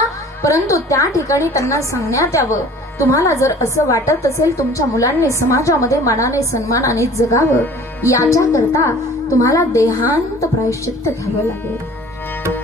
परंतु त्या ठिकाणी त्यांना सांगण्यात यावं, तुम्हाला जर असं वाटत असेल तुमच्या मुलांनी समाजामध्ये मानाने सन्मानाने जगावं, याच्याकरता तुम्हाला देहांत प्रायश्चित्त घ्यावं लागेल.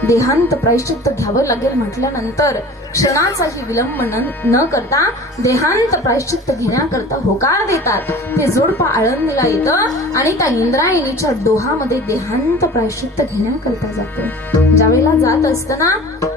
देहांत प्रायश्चित्त घ्यावं लागेल म्हटल्यानंतर क्षणाचाही विलंब न करता देहांत प्रायश्चित्त घेण्याकरता होकार देतात. ते जोडपं आळंदीला येतं आणि त्या इंद्रायणीच्या डोहामध्ये देहांत प्रायश्चित्त घेण्याकरता जातं. ज्यावेळेला जात असताना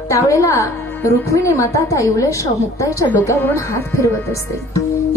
त्यावेळेला रुक्मिणी माता त्या इवल्याशा मुक्ताईच्या डोक्यावरून हात फिरवत असते.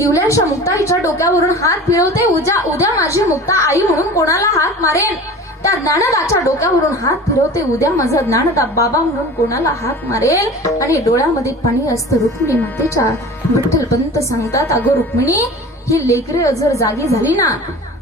इवल्याशा मुक्ताईच्या डोक्यावरून हात फिरवते. उद्या माझी मुक्ता आई म्हणून कोणाला हात मारेल. त्या ज्ञानदाच्या डोक्यावरून हात फिरवते. उद्या माझा ज्ञानदा बाबा म्हणून कोणाला हात मारेल. आणि डोळ्यामध्ये पाणी असतं रुक्मिणी मातेच्या. विठ्ठलपंत सांगतात, अगं रुक्मिणी, ही लेकरे जर जागी झाली ना,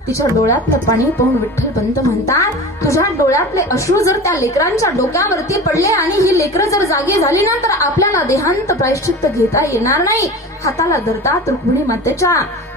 तिच्या डोळ्यातलं पाणी पाहून विठ्ठलपंत म्हणतात, तुझ्या डोळ्यातले अश्रू जर त्या लेकरांच्या डोक्यावरती पडले आणि ही लेकरं जर जागी झाली ना, तर आपल्याला देहांत प्रायश्चित्त घेता येणार नाही. हाताला धरतात रुक्मिणी मातेच्या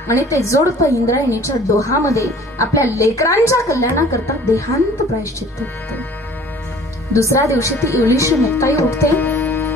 आणि ते जोडपं इंद्रायणीच्या डोहामध्ये आपल्या लेकरांच्या कल्याणाकरता देहांत प्रायश्चित्त घेते. दुसऱ्या दिवशी ती इवलीशी मुक्ताई उठते.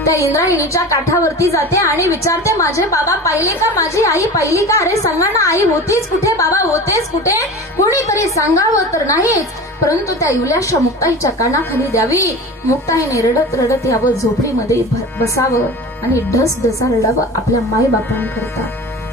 त्या इंद्रायणीच्या काठावरती जाते आणि विचारते, माझे बाबा पाहिले का, माझी आई पाहिली का? अरे सांगा ना, आई होतीच कुठे, बाबा होतेच कुठे? कोणीतरी सांगावं तर नाहीच, परंतु त्या इवल्याशा मुक्ताईच्या कानाखाली द्यावी. मुक्ताईने रडत रडत यावं, झोपडीमध्ये बसावं आणि ढस ढसा रडावं आपल्या मायबापांकरता.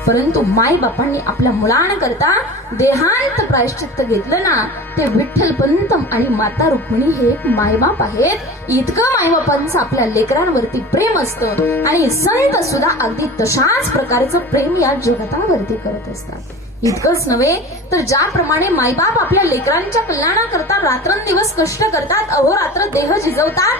परंतु मायबापांनी आपल्या मुलांकरता देहांत प्रायश्चित्त घेतलं ना, ते विठ्ठलपंत आणि माता रुक्मिणी हे एक मायबाप आहेत. इतकं मायबापांचं आपल्या लेकरांवरती प्रेम असतं आणि संत सुद्धा अगदी तशाच प्रकारचं प्रेम या जगतावरती करत असतात. इतकंच नव्हे तर ज्याप्रमाणे मायबाप आपल्या लेकरांच्या कल्याणाकरता रात्रंदिवस कष्ट करतात, अहोरात्र देह झिजवतात,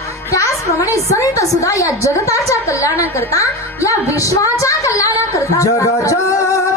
त्याचप्रमाणे संत सुद्धा या जगताच्या कल्याणाकरता, या विश्वाच्या कल्याणाकरता, जगाच्या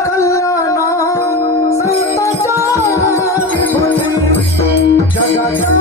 कल्याणा संतांच्या विभूती, जगाच्या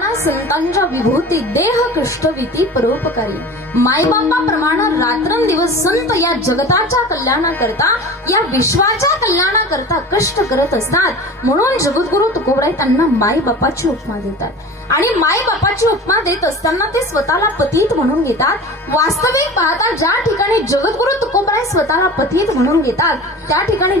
संतांच्या विभूती देह कष्टविती परोपकारी. मायबापाप्रमाणे रात्रंदिवस संत या जगताच्या कल्याणाकरता, या विश्वाच्या कल्याणाकरता कष्ट करत असतात. म्हणून जगद्गुरु तुकोबराय त्यांना मायबापाची उपमा देतात. आणि मायबापाची उपमा देत असताना ते स्वतःला पतित म्हणून घेतात. वास्तविक पाहता ज्या ठिकाणी जगद्गुरु तुकोबराय स्वतःला पतित म्हणून घेतात, त्या ठिकाणी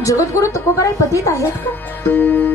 जगद्गुरु तुकोबराय पतित आहेत का?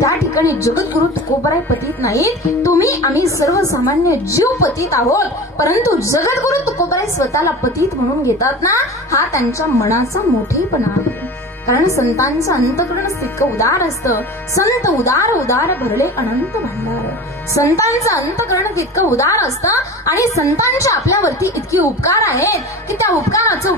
त्या ठिकाणी जगद्गुरु तुकोबराय पतित नाहीत. तुम्ही आम्ही सर्वसामान्य जीव पतित आहोत, परंतु जगद्गुरु तुकोबराय स्वतःला पतित म्हणून घेतात ना, हा त्यांच्या मनाचा मोठेपणा आहे. कारण संतांचं अंतकरण तितकं उदार असतं. संत उदार उदार भरले अनंत भांडार. संतांचं अंतकरण तितकं उदार असतं आणि संतांचे आपल्यावरती इतके उपकार आहेत की त्या उपकाराचं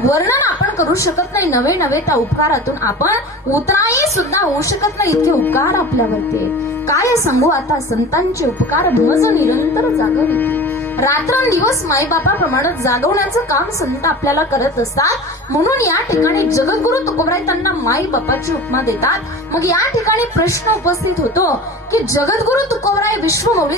वर्णन आपण करू शकत नाही. नवे नवे त्या उपकारातून आपण उतराई सुद्धा होऊ शकत नाही, इतके उपकार आपल्यावरती आहेत. काय सांगू आता, संतांचे उपकार मज निरंतर जागविते. रात्रंदिवस माईबापाप्रमाणे जागवण्याचं काम संत आपल्याला करत असतात. म्हणून या ठिकाणी जगद्गुरु तुकोबराय त्यांना माई बापाची उपमा देतात. मग या ठिकाणी प्रश्न उपस्थित होतो की जगद्गुरु तुकोबराय विश्वमौली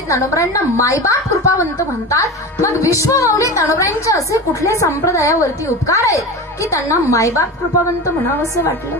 ज्ञानोबरायांना मायबाप कृपावंत म्हणतात. मग विश्वमौली ज्ञानोबरायांचे असे कुठले संप्रदायावरती उपकार आहेत की त्यांना मायबाप कृपावंत म्हणावंसे वाटलं?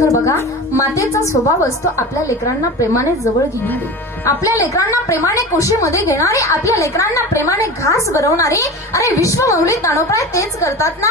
तर बघा, मातेचा स्वभाव असतो आपल्या लेकरांना प्रेमाने जवळ घेणारी, आपल्या लेकरांना प्रेमाने कुशीमध्ये घेणारी, आपल्या लेकरांना प्रेमाने घास भरवणारी. अरे विश्वमौली ज्ञानोबराय तेच करतात ना.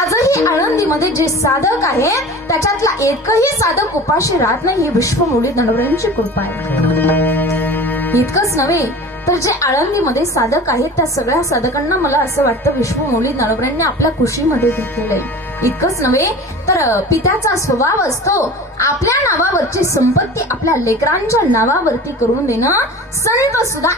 आजही आळंदीमध्ये जे साधक आहेत त्याच्यातला एकही साधक उपाशी राहत नाही. ही विश्वमौली ज्ञानोबरायांची कृपा आहे. इतकंच नव्हे तर जे आळंदीमध्ये साधक आहेत त्या सगळ्या साधकांना मला असं वाटतं विश्वमौली ज्ञानोबरायांनी आपल्या कुशीमध्ये घेतलेलं आहे. इतकंच नव्हे तर पित्याचा स्वभाव असतो आपल्या नावावरची संपत्ती आपल्या लेकरांच्या नावावरती करून देणं. संत सुद्धा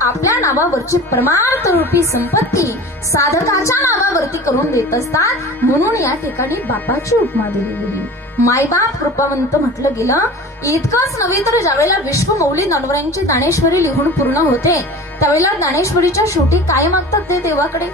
आपल्या नावावरची परमार्थ रूपी संपत्ती साधकाच्या नावावरती करून देत असतात. म्हणून या ठिकाणी बापाची उपमा दिलेली, मायबाप कृपावंत म्हटलं गेलं. इतकंच नव्हे तर ज्यावेळेला विश्वमौली ज्ञानोबरायांची ज्ञानेश्वरी लिहून पूर्ण होते त्यावेळेला ज्ञानेश्वरीच्या शेवटी काय मागतात ते देवाकडे?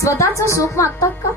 स्वतःचं सुख मागतात का?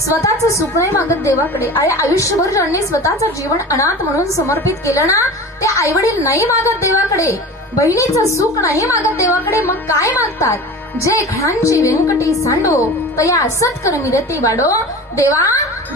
स्वतःचं सुख नाही मागत देवाकडे. अरे आयुष्यभर ज्यांनी स्वतःचं जीवन अनाथ म्हणून समर्पित केलं ना ते आई वडील नाही मागत देवाकडे. बहिणीचं सुख नाही मागत देवाकडे. मग काय मागतात? जे घांची व्यंकटी सांडो तया सत्कर मिरती वाढो. देवा,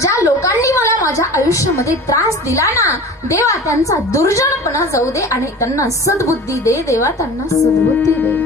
ज्या लोकांनी मला माझ्या आयुष्यामध्ये त्रास दिला ना देवा त्यांचा दुर्जनपणा जाऊ दे आणि त्यांना सद्बुद्धी दे. देवा त्यांना सद्बुद्धी दे.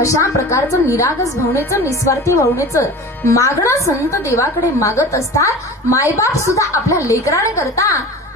अशा प्रकारचं निरागस भावनेचं निस्वार्थी भावनेचं मागणं संत देवाकडे मागत असतात. मायबाप सुद्धा आपल्या लेकरांकरता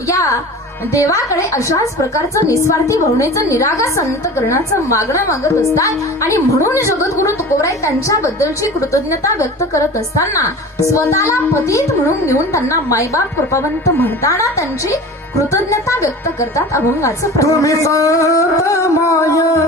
या देवाकडे अशाच प्रकारचं निस्वार्थी भावनेचं निरागस अंतकरणाचं मागणं मागत असतात. आणि म्हणून जगद्गुरु तुकोबराय त्यांच्याबद्दलची कृतज्ञता व्यक्त करत असताना स्वतःला पतित म्हणून घेऊन त्यांना मायबाप कृपावंत म्हणताना त्यांची कृतज्ञता व्यक्त करतात. अभंगाचं तुम्ही संत माय Yeah.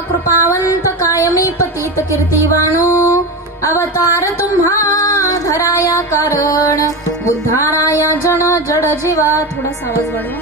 कृपावंत कायमी पतित कीर्तिवाणो अवतार तुम्हा धराया कारण उद्धाराया जन जड जीवा. थोडासा आवाज वाढवा.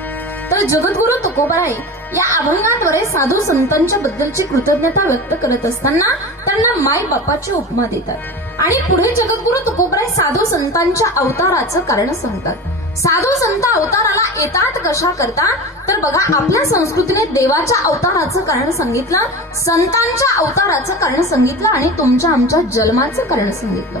तर जगद्गुरु तुकोबाराय या अभंगाद्वारे साधू संतांच्या बद्दलची कृतज्ञता व्यक्त करत असताना त्यांना माय बापाची उपमा देतात आणि पुढे जगद्गुरु तुकोबाराय साधू संतांच्या अवताराचं कारण सांगतात. साधू संत अवताराला येतात कशा करता तर बघा, आपल्या संस्कृतीने देवाच्या अवताराचं कारण सांगितलं, संतांच्या अवताराचं कारण सांगितलं आणि तुमच्या आमच्या जन्माचं कारण सांगितलं.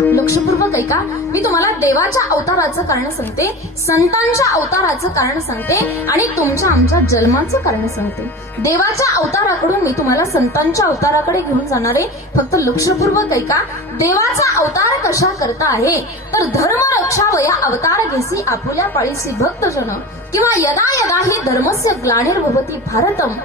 लक्षपूर्वक ऐका, मी तुम्हाला देवाच्या अवताराचं कारण सांगते, संतांच्या अवताराचं कारण सांगते आणि तुमच्या आमच्या जन्माचं कारण सांगते. देवाच्या अवताराकडून मी तुम्हाला संतांच्या अवताराकडे घेऊन जाणार आहे. फक्त लक्षपूर्वक ऐका, देवाचा अवतार कशा करता आहे तर धर्म रक्षावया अवतार घेसी आपुल्या पाळीसी भक्तजन किंवा यदा यदा ही धर्मस्य ग्लानिर्भवती भारतम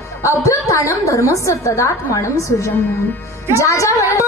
अभ्युत्थानम धर्मस्य तदात्मानं सृजन. ज्या ज्या वेळेला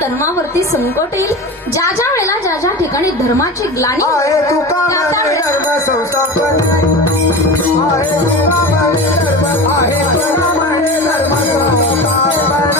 धर्मावरती संकट येईल, ज्या ज्या वेळेला ज्या ज्या ठिकाणी धर्माची ग्लानी आहे तुका म्हणे धर्म संस्थापन आहे तुका म्हणे धर्म आहे तुका म्हणे धर्म संस्थापन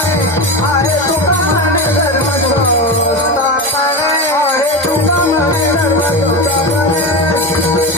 आहे तुका म्हणे धर्म संस्थापन आहे तुका म्हणे धर्म संस्थापन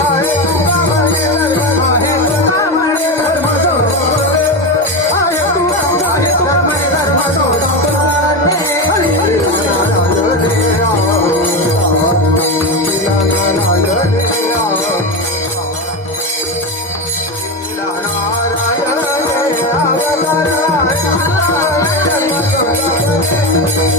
आहे तुका म्हणे धर्म आहे तुका म्हणे धर्म संस्थापन आहे तुका म्हणे धर्म संस्थापन.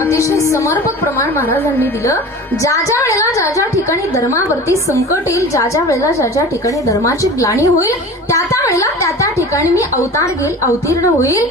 अतिशय समर्पक प्रमाण महाराजांनी दिलं. ज्या ज्या वेळेला ज्या ज्या ठिकाणी धर्मावरती संकट येईल, ज्या ज्या वेळेला ज्या ज्या ठिकाणी धर्माची ग्लानी होईल, त्या त्या वेळेला त्या त्या ठिकाणी मी अवतार घेईल, अवतीर्ण होईल,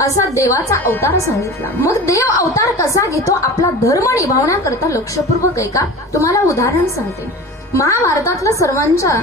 असा देवाचा अवतार सांगितला. मग देव अवतार कसा घेतो आपला धर्म निभावण्याकरता लक्षपूर्वक ऐका. तुम्हाला उदाहरण सांगते. महाभारतातलं सर्वांच्या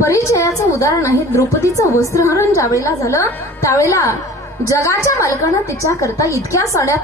परिचयाचं उदाहरण आहे द्रौपदीचं वस्त्रहरण ज्यावेळेला झालं त्यावेळेला जगाच्या मालकानं तिच्याकरता इतक्या साड्या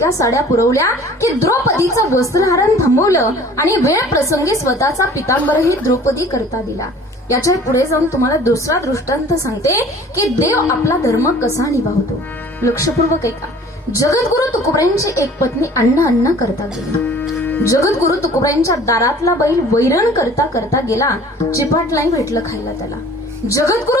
पुरवल्या की द्रौपदीचं वस्त्रहरण थांबवलं आणि वेळ प्रसंगी स्वतःचा पितांबरही द्रौपदी करता दिला. याच्या पुढे जाऊन तुम्हाला दुसरा दृष्टांत सांगते की देव आपला धर्म कसा निभावतो. लक्षपूर्वक ऐका. जगद्गुरु तुकोबारायांची एक पत्नी अन्न करता गेली. जगद्गुरु तुकोबारायांच्या दारातला बैल वैरण करता करता गेला, चिपाट नाही भेटलं खायला त्याला. जगद्गुरु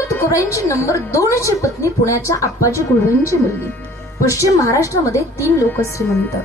तुकोबारायांची नंबर 2 ची पत्नी पुण्याच्या आप्पाजी गुळवेंची मुलगी. पश्चिम महाराष्ट्रामध्ये 3 लोक श्रीमंत.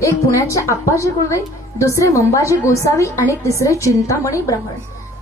एक पुण्याचे आप्पाजी गुळवे, दुसरे मंबाजी गोसावी आणि तिसरे चिंतामणी ब्राह्मण.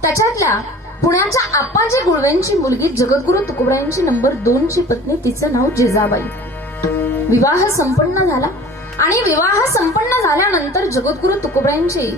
त्याच्यातल्या पुण्याच्या आप्पाजी गुळवेंची मुलगी जगद्गुरु तुकोबारायांची नंबर 2 ची पत्नी, तिचं नाव जिजाबाई. विवाह संपन्न झाला आणि विवाह संपन्न झाल्यानंतर जगद्गुरु तुकोबारायांची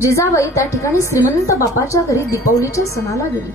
जिजाबाई त्या ठिकाणी श्रीमंत बापाच्या घरी दीपावलीच्या सणाला गेली.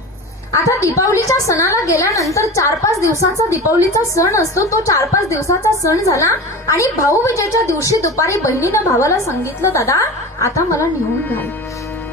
आता दीपावलीच्या सणाला गेल्यानंतर 4-5 दिवसाचा दीपावलीचा सण असतो. तो 4-5 दिवसाचा सण झाला आणि भाऊबीजेच्या दिवशी दुपारी बहिणीनं भावाला सांगितलं, दादा आता मला नेऊन घाल,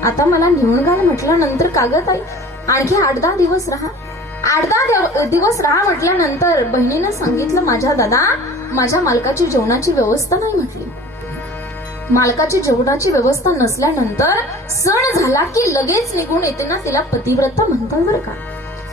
आता मला नेऊन घाल. म्हटल्यानंतर कागद आई आणखी 8-10 दिवस राहा. 8-10 दिवस राहा म्हटल्यानंतर बहिणीनं सांगितलं, माझ्या दादा माझ्या मालकाची जेवणाची व्यवस्था नाही. म्हटली मालकाची जेवणाची व्यवस्था नसल्यानंतर सण झाला की लगेच निघून येते ना, तिला पतिव्रता म्हणतात बरं का.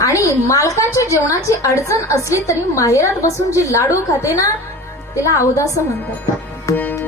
आणि मालकाची जेवणाची अडचण असली तरी माहेरात बसून जी लाडू खाते ना तिला अवदास म्हणतात.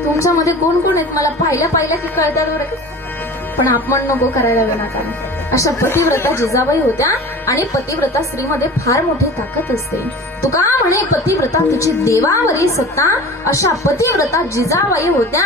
तुमच्यामध्ये कोण कोण आहेत मला पाहिल्या की कळतात बरं, पण आपण नको करायला विनाकारण. अशा पतिव्रता जिजाबाई होत्या आणि पतिव्रता स्त्रीमध्ये फार मोठी ताकद असते. तुका म्हणे पतिव्रता तिची देवावरी सत्ता. अशा पतिव्रता जिजाबाई होत्या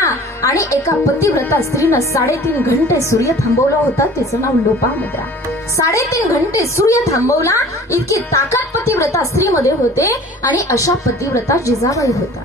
आणि एका पतिव्रता स्त्रीनं 3.5 घंटे सूर्य थांबवला होता. तिचं नाव लोपामुद्रा. 3.5 घंटे सूर्य थांबवला, इतकी ताकद पतिव्रता स्त्रीमध्ये होते आणि अशा पतिव्रता जिजाबाई होता.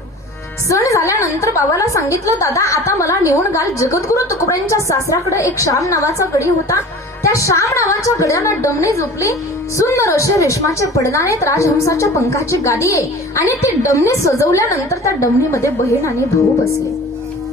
सण झाल्यानंतर बाबाला सांगितलं, दादा आता मला नेऊन घाल. जगद्गुरु तुकोबांच्या सासऱ्याकडे एक श्याम नावाचा गडी होता. त्या श्याम नावाच्या गड्याला डमणी झोपली. सुंदर असे रेशमाचे पडदानेत राजहंसाच्या पंखाची गादी आहे आणि ती डमणी सजवल्यानंतर त्या डमणीमध्ये बहीण आणि भाऊ बसले.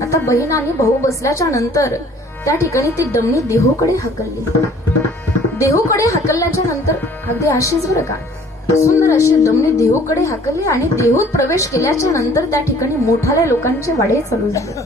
आता बहीण आणि भाऊ बसल्याच्या नंतर त्या ठिकाणी ती डमणी देहूकडे हकलली. देहूकडे हकलल्याच्या नंतर अगदी अशीच बरं का, सुंदर अशी डमणी देहूकडे हाकलली आणि देहूत प्रवेश केल्याच्या नंतर त्या ठिकाणी मोठाल्या लोकांचे वाडे चालू झाले.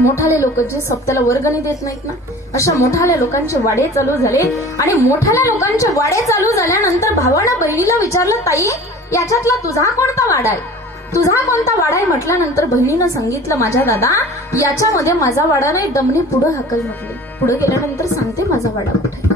मोठाले लोक जे सप्त्याला वर्गणी देत नाहीत ना, अशा मोठाल्या लोकांचे वाडे चालू झाले आणि मोठाल्या लोकांचे वाडे चालू झाल्यानंतर भावानं बहिणीला विचारलं, ताई याच्यातला तुझा कोणता वाडा आहे? तुझा कोणता वाडा आहे म्हटल्यानंतर बहिणीनं सांगितलं, माझ्या दादा याच्यामध्ये माझा वाडा नाही. डमणी पुढे हाकल म्हटली. पुढे गेल्यानंतर सांगते माझा वाडा कुठे.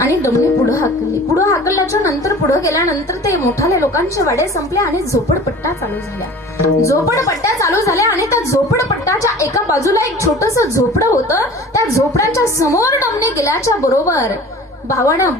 आणि डमणी पुढे हाकलली. पुढे हाकलल्याच्या नंतर पुढे गेल्यानंतर ते मोठाले लोकांचे वाडे संपले आणि झोपडपट्ट्या चालू झाल्या. झोपडपट्ट्या चालू झाल्या आणि त्या झोपडपट्ट्याच्या एका बाजूला एक छोटस झोपडं होतं. त्या झोपड्याच्या समोर डमणी गेल्याच्या बरोबर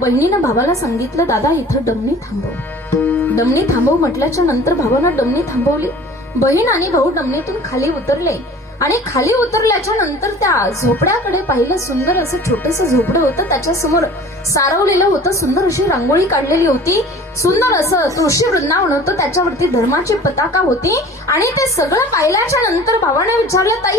बहिणीनं भावाला सांगितलं, दादा इथं डमणी थांबव. डमणी थांबव म्हटल्याच्या नंतर भावानं डमणी थांबवली. बहीण आणि भाऊ डमणीतून खाली उतरले आणि खाली उतरल्याच्या नंतर त्या झोपड्याकडे पाहिलं. सुंदर असं छोटस झोपडं होतं. त्याच्या समोर सारवलेलं होतं. सुंदर अशी रांगोळी काढलेली होती. सुंदर असं तुळशी वृंदावन होतं. त्याच्यावरती धर्माची पताका होती आणि ते सगळं पाहिल्याच्या नंतर भावाने विचारलं, ताई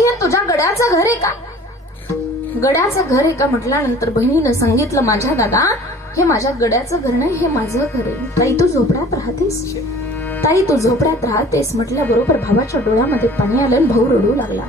हे तुझ्या गड्याचं घर आहे का? गड्याचं घर आहे का म्हटल्यानंतर बहिणीनं सांगितलं, माझ्या दादा हे माझ्या गड्याचं घर नाही, हे माझं घर आहे. ताई तू झोपड्यात राहतेस? ताई तू झोपड्यात राहतेस म्हटल्याबरोबर भावाच्या डोळ्यामध्ये पाणी आलं आणि भाऊ रडू लागला.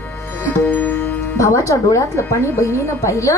भावाच्या डोळ्यातलं पाणी बहिणीनं पाहिलं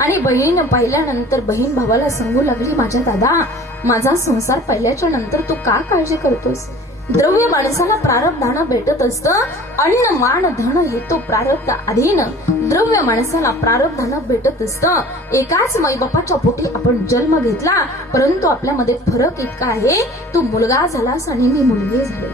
आणि बहिणीनं पाहिल्यानंतर बहीण भावाला सांगू लागली, माझ्या दादा माझा संसार पाहिल्याच्या नंतर तू का काळजी करतोस? द्रव्य माणसाला प्रारब्धानं भेटत असतं. अन्न मान धन हे तो प्रारब्ध अधीन. द्रव्य माणसाला प्रारब्धानं भेटत असतं. एकाच माईबापाच्या पोटी आपण जन्म घेतला, परंतु आपल्यामध्ये फरक इतका आहे, तू मुलगा झालास आणि मी मुलगी झाले.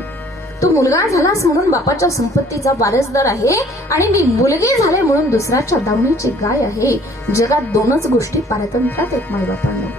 तू मुलगा झालास म्हणून बापाच्या संपत्तीचा वारसदार आहे आणि मी मुलगी झाले म्हणून दुसऱ्याच्या दावणीची गाय आहे. जगात दोनच गोष्टी पारतंत्र्यात आहेत माईबापांना.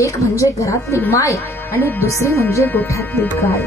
एक म्हणजे घरातली माय आणि दुसरी म्हणजे गोठ्यातली गाय.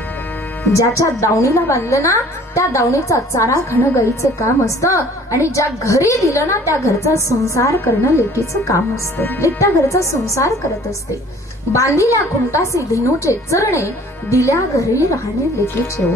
ज्याच्या दावणीला बांधलं ना त्या दावणीचा चारा खाणं गाईचं काम असतं आणि ज्या घरी दिलं ना त्या घरचा संसार करणं लेकीचं काम असतं. लेक त्या घरचा संसार करत असते. बांधिल्या खुंटासी धेनूचे चरणे, दिल्या घरी राहणे लेकीचे.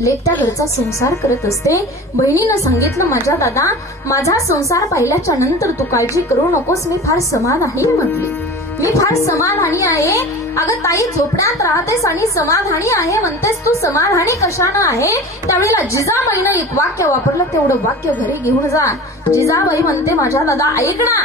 लेक त्या घरचा संसार करत असते. बहिणीनं सांगितलं, माझ्या दादा माझा संसार पाहिल्याच्या नंतर तू काळजी करू नकोस, मी फार समाधानी म्हटली. मी फार समाधानी आहे. अगं ताई झोपड्यात राहतेस आणि समाधानी आहे म्हणतेस, तू समाधानी कशानं आहे? त्यावेळेला जिजाबाईनं एक वाक्य वापरलं. तेवढं वाक्य घरी घेऊन जा. जिजाबाई म्हणते, माझ्या दादा ऐक ना,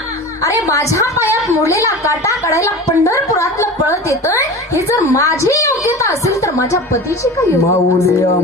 अरे माझ्या पायात मोडलेला काटा काढायला पंढरपुरातलं पळत येतंय. हे जर माझी योग्यता असेल तर माझ्या पतीची काय माऊलिया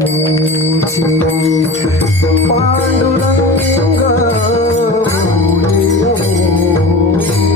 पांडुरंग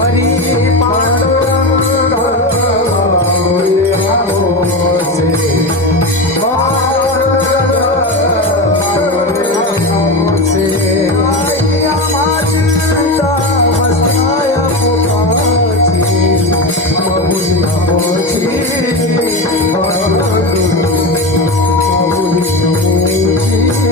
हरी पांडुरंग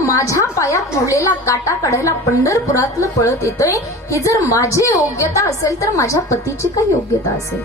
माझ्या पायात मोडलेला काटा काढायला पंढरपुरातलं पळत येतंय. हे जर माझी योग्यता असेल तर माझ्या पतीची काय योग्यता असेल?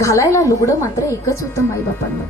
घालायला लुगडं मात्र एकच होतं माईबापांना.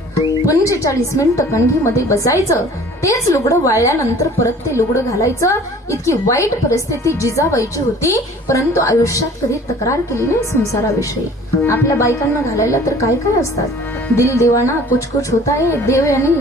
45 मिनिटं कणघीमध्ये बसायचं. तेच लुगडं वाळल्यानंतर परत ते लुगडं घालायचं. इतकी वाईट परिस्थिती जिजाबाईची होती. परंतु आयुष्यात कधी तक्रार केली नाही संसाराविषयी. आपल्या बायकांना घालायला तर काय काय असतात. दिल दिवाना कुछ कुछ होता है, देव यानी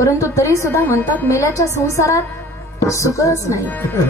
परंतु तरी सुद्धा म्हणतात मेल्याच्या संसारात सुखच नाही,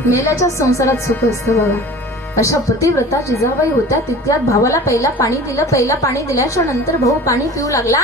मेल्याच्या संसारात सुख असतं बघा. अशा पतिव्रता जिजाबाई होत्या. तितक्यात भावाला पहिला पाणी दिलं. पहिला पाणी दिल्याच्या नंतर भाऊ पाणी पिऊ लागला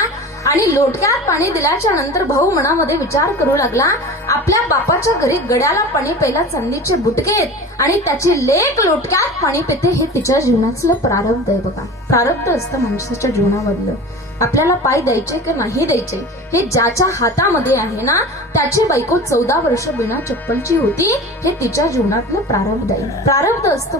आणि लोटक्यात पाणी दिल्याच्या नंतर भाऊ मनामध्ये विचार करू लागला, आपल्या बापाच्या घरी गड्याला पाणी पहिला चांदीचे बुटकेत आणि त्याची लेक लोटक्यात पाणी पिते. हे तिच्या जीवनातलं प्रारब्ध आहे बघा. प्रारब्ध असतं माणसाच्या जीवनामधलं. आपल्याला पाय द्यायचे की नाही द्यायचे हे ज्याच्या हातामध्ये आहे ना, त्याची बायको 14 वर्ष बिना चप्पलची होती. हे तिच्या जीवनातलं प्रारब्ध आहे. प्रारब्ध असतं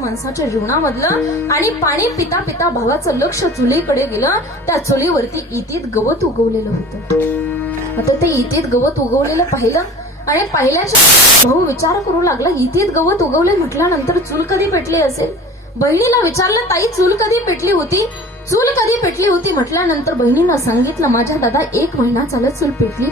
माणसाच्या जीवनामधलं. आणि पाणी पिता पिता भावाचं लक्ष चुलीकडे गेलं. त्या चुलीवरती इतीत गवत उगवलेलं होतं. आता ते इतीत गवत उगवलेलं पाहिलं आणि पाहिल्याच्या भाऊ विचार करू लागला, इतीत गवत उगवले म्हटल्यानंतर चूल कधी पेटली असेल. बहिणीला विचारलं, ताई चूल कधी पेटली होती, चूल कधी पेटली होती म्हटल्यानंतर बहिणीनं सांगितलं, माझ्या दादा 1 महिना झालं चूल पेटली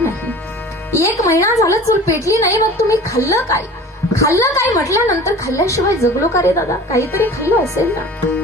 नाही. 1 महिना झालं चूल पेटली नाही. मग तुम्ही खाल्लं काय, खाल्लं काय म्हटल्यानंतर खाल्ल्याशिवाय जगलो का रे दादा, काहीतरी खाल्लं असेल ना.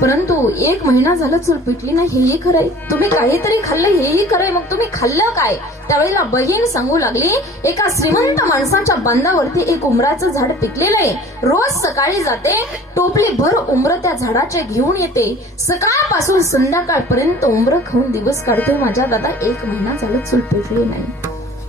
परंतु 1 महिना झालं चूल पेटली नाही हेही खरंय, तुम्ही काहीतरी खाल्लं हेही खरंय. मग तुम्ही खाल्लं काय. त्यावेळेला बहीण सांगू लागली, एका श्रीमंत माणसाच्या बांधावरती एक उमराचं झाड पिकलेलं आहे. रोज सकाळी जाते, टोपली भर उमर त्या झाडाचे घेऊन येते. सकाळपासून संध्याकाळपर्यंत उमर खाऊन दिवस काढतोय. माझ्या दादा 1 महिना झालं चूल पेटली नाही.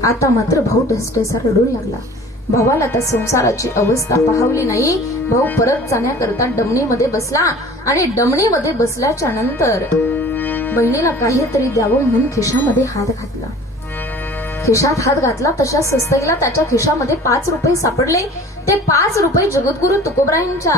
आता मात्र भाऊ ढसढसा रडू लागला. भावाला त्या संसाराची अवस्था पाहवली नाही. भाऊ परत जाण्याकरता डमणीमध्ये बसला आणि डमणीमध्ये बसल्याच्या नंतर बहिणीला काहीतरी द्यावं म्हणून खिशामध्ये हात घातला. खिशात हात घातला तशा सस्तगीला त्याच्या खिशामध्ये 5 रुपये सापडले. ते 5 रुपये जगद्गुरु तुकोबरायांच्या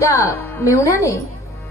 त्या मेवण्याने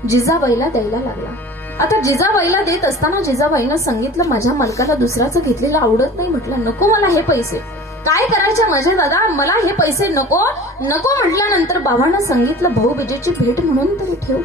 जिजाबाईला द्यायला लागला. आता जिजाबाईला देत असताना जिजाबाईनं सांगितलं, माझ्या मालकाला दुसऱ्याचं घेतलेलं आवडत नाही. म्हटलं नको मला हे पैसे, काय करायचे माझे दादा, मला हे पैसे नको नको म्हटल्यानंतर बाबांना सांगितलं, भाऊबीजेची भेट म्हणून तरी ठेव,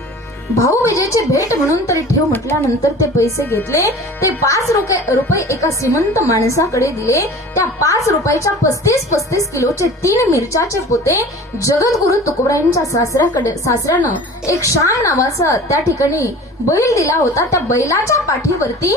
भाऊबीजेची भेट म्हणून तरी ठेव म्हटल्यानंतर ते पैसे घेतले. ते 5 रुपये एका श्रीमंत माणसाकडे दिले. त्या 5 रुपयाच्या 35 किलोचे 3 मिरच्याचे पोते जगद्गुरु तुकोबरायांच्या सासऱ्यानं एक श्याम नावाचा त्या ठिकाणी बैल दिला होता. त्या बैलाच्या पाठीवरती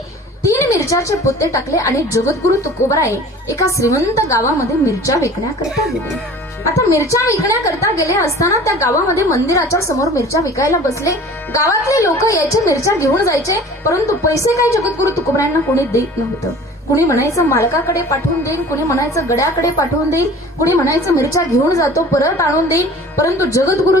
3 मिरच्याचे पोते टाकले आणि जगद्गुरु तुकोबराय एका श्रीमंत गावामध्ये मिरच्या विकण्याकरता गेले. आता मिरच्या विकण्याकरता गेले असताना त्या गावामध्ये मंदिराच्या समोर मिरच्या विकायला बसले. गावातले लोक याचे मिरच्या घेऊन जायचे, परंतु पैसे काही जगद्गुरु तुकोबरायांना कोणी देत नव्हतं. कुणी म्हणायचं मालकाकडे पाठवून देईन, कुणी म्हणायचं गड्याकडे पाठवून देईन, कुणी म्हणायचं मिरच्या घेऊन जातो परत आणून देईन, परंतु जगद्गुरु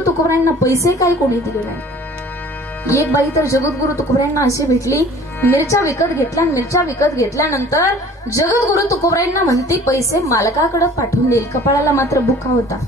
तुकोबरायांना पैसे काही कोणी दिले नाही. एक बाई तर जगद्गुरु तुकोबरायांना अशी भेटली, मिरच्या विकत घेतल्या. मिरच्या विकत घेतल्यानंतर जगद्गुरु तुकोबरायांना म्हणते पैसे मालकाकडे पाठवून देईल. कपाळाला मात्र बुका होता.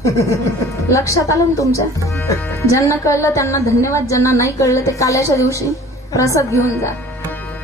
लक्षात आलं ना तुमच्या. ज्यांना कळलं त्यांना धन्यवाद, ज्यांना नाही कळलं ते काल्याच्या दिवशी प्रसाद घेऊन जा.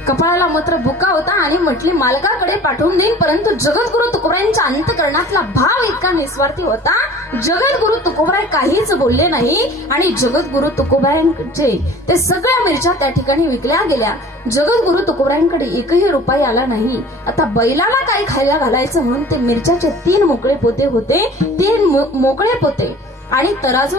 कपाळाला मात्र बुका होता आणि म्हटली मालकाकडे पाठवून देईन. परंतु जगद्गुरु तुकोबरायांच्या अंतकरणातला भाव इतका निस्वार्थी होता, जगद्गुरु तुकोबराय काहीच बोलले नाही आणि जगद्गुरु तुकोबरायांचे ते सगळ्या मिरच्या त्या ठिकाणी विकल्या गेल्या. जगद्गुरु तुकोबरायांकडे 1ही रुपया आला नाही. आता बैलाला काय खायला घालायचं म्हणून ते मिरच्याचे 3 मोकळे पोते होते. 3 मोकळे पोते आणि तराजू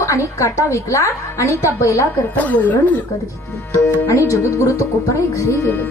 आणि काटा विकला आणि त्या बैलाकरता वैरण विकत घेतली आणि जगद्गुरु तुकोबराय घरी गेले.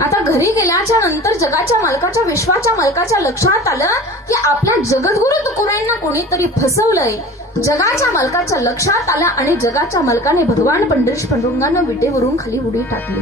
आता घरी गेल्याच्या नंतर जगाच्या मालकाच्या, विश्वाच्या मालकाच्या लक्षात आलं की आपल्या जगद्गुरु तुकोबरायांना कोणीतरी फसवलंय. जगाच्या मालकाच्या लक्षात आलं आणि जगाच्या मालकाने भगवान पंढरीश पांडुरंगानं विटेवरून खाली उडी टाकली.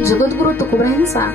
जगद्गुरु तुकोबरायांचा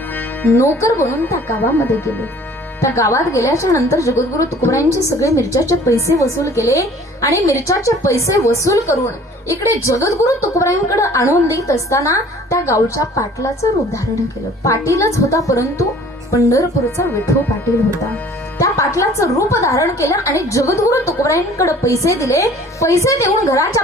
नोकर बनून त्या गावामध्ये गेले. त्या गावात गेल्याच्या नंतर जगद्गुरु तुकोबरायांचे सगळे मिरच्याचे पैसे वसूल केले आणि मिरच्याचे पैसे वसूल करून इकडे जगद्गुरु तुकोबरायांकडे आणून देत असताना त्या गावच्या पाटलाचं रूप धारण केलं. पाटीलच होता परंतु पंढरपूरचा विठो पाटील होता. त्या पाटलाचं रूप धारण केलं आणि जगद्गुरु तुकोबरायांकडे पैसे दिले. पैसे देऊन घराच्या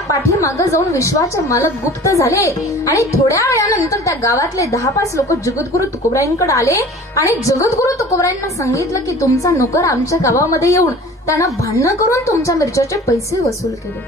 पाठीमागे जाऊन विश्वाचे मालक गुप्त झाले आणि थोड्या वेळानंतर त्या गावातले 10-5 लोक जगद्गुरु तुकोबरायांकडे आले आणि जगद्गुरु तुकोबरायांना सांगितलं की तुमचा नोकर आमच्या गावामध्ये येऊन त्यांना भांडणं करून तुमच्या मिरच्याचे पैसे वसूल केले.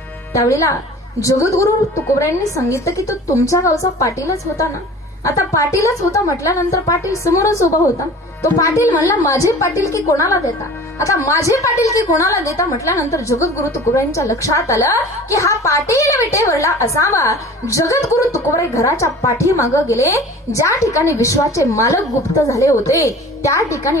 त्यावेळेला जगद्गुरु तुकोबरायांनी सांगितलं की तो तुमच्या गावचा पाटीलच होता ना, आता पाटीलच होता म्हटल्यानंतर पाटील समोरच उभा होता. तो पाटील म्हणला माझे पाटील की कोणाला देता. आता माझे पाटील की कोणाला देता म्हटल्यानंतर जगद्गुरु तुकोबारायांच्या लक्षात आलं की हा पाटील विटेवरला असावा. जगद्गुरु तुकोबाराय घराच्या पाठीमागे गेले. ज्या ठिकाणी विश्वाचे मालक गुप्त झाले होते त्या ठिकाणी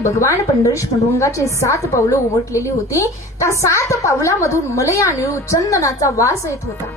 भगवान पंढरीश पांडुरंगाची 7 पावलं उमटलेली होती. त्या 7 पावलामधून मलया निळू चंदनाचा वास येत होता.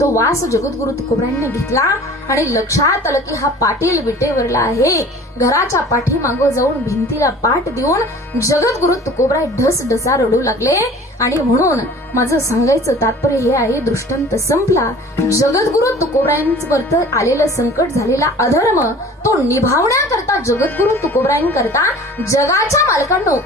तो वास जगद्गुरु तुकोबारायांनी घेतला आणि लक्षात आलं की हा पाटील विटेवरला आहे. घराच्या पाठीमागं जाऊन भिंतीला पाठ देऊन जगद्गुरु तुकोबाराय ढसढसा रडू लागले. आणि म्हणून माझं सांगायचं तात्पर्य हे आहे, दृष्टांत संपला. जगद्गुरु तुकोबारायांवरती आलेलं संकट, झालेला अधर्म तो निभावण्याकरता जगद्गुरु तुकोबारायांकरता जगाच्या मालकांनो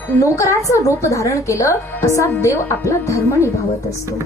नोकराचं रूप धारण केलं. असा देव आपला धर्म निभावत असतो.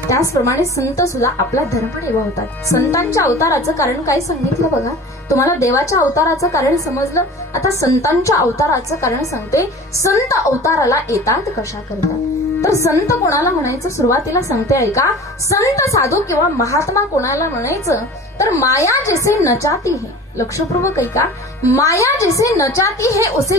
त्याचप्रमाणे संत सुद्धा आपला धर्म निभावतात. संतांच्या अवताराचं कारण काय सांगितलं बघा. तुम्हाला देवाच्या अवताराचं कारण समजलं. आता संतांच्या अवताराचं कारण सांगते. संत अवताराला येतात कशा करतात. तर संत कोणाला म्हणायचं सुरुवातीला सांगते ऐका. संत साधू किंवा महात्मा कोणाला म्हणायचं तर माया जैसे नचाती है. लक्षपूर्वक ऐका. माया जैसे नचाती है उसे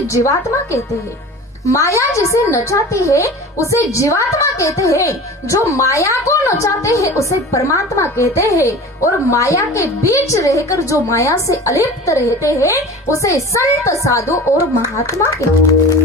जीवात्मा कहते हैं. माया जिसे नचाती है उसे जीवात्मा कहते हैं. जो माया को नचाते हैं उसे परमात्मा कहते हैं. और माया के बीच रहकर जो माया से अलिप्त रहते हैं उसे संत साधू और महात्मा कहते हैं.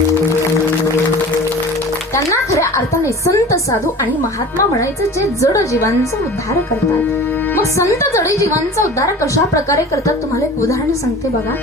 त्यांना खऱ्या अर्थाने संत साधू आणि महात्मा म्हणायचं जे जड जीवांचा उद्धार करतात. मग संत जड जीवांचा उद्धार कशा प्रकारे करतात तुम्हाला एक उदाहरण सांगते बघा.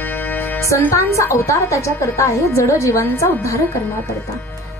संतांचा अवतार त्याच्याकरता आहे जड जीवांचा उद्धार करण्याकरता.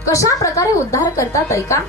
कशा प्रकारे उद्धार करतात ऐका.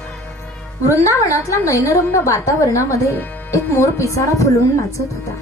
वृंदावनातल्या नयनरम्य वातावरणामध्ये एक मोर पिसारा फुलून नाचत होता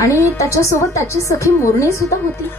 आणि त्याच्यासोबत त्याची सखी मोरणी सुद्धा होती.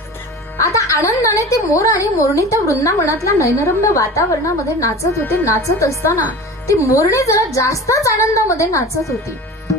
आता आनंदाने ते मोर आणि मोरणी त्या वृंदावनातल्या नयनरम्य वातावरणामध्ये नाचत होते. नाचत असताना ती मोरणी जरा जास्तच आनंदामध्ये नाचत होती.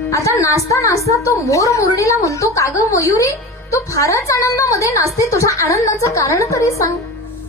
आता नाचता नाचता तो मोर मोरणीला म्हणतो, का ग मयुरी, तू फारच आनंदामध्ये नाचते, तुझ्या आनंदाचं कारण तरी सांग,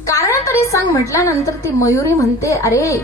कारण तरी सांग. म्हटल्यानंतर ती मयुरी म्हणते, अरे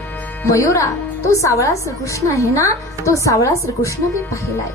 मयुरा, तो सावळा श्रीकृष्ण आहे ना, तो सावळा श्रीकृष्ण मी पाहिलाय.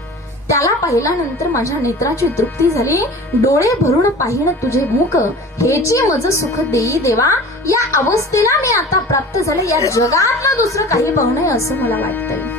त्याला पाहिल्यानंतर माझ्या नेत्राची तृप्ती झाली. डोळे भरून पाहिण तुझे मुख, हेची मज सुख देई देवा. या अवस्थेला मी आता प्राप्त झाले. या जगातलं दुसरं काही पाहू नये असं मला वाटतंय.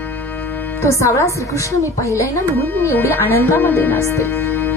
तो सावळा श्रीकृष्ण मी पाहिलाय ना, म्हणून मी एवढी आनंदामध्ये नाचते.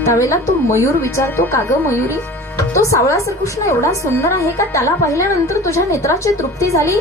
त्यावेळेला तो मयूर विचारतो, का ग मयुरी, तो सावळा श्रीकृष्ण एवढा सुंदर आहे का त्याला पाहिल्यानंतर तुझ्या नेत्राची तृप्ती झाली.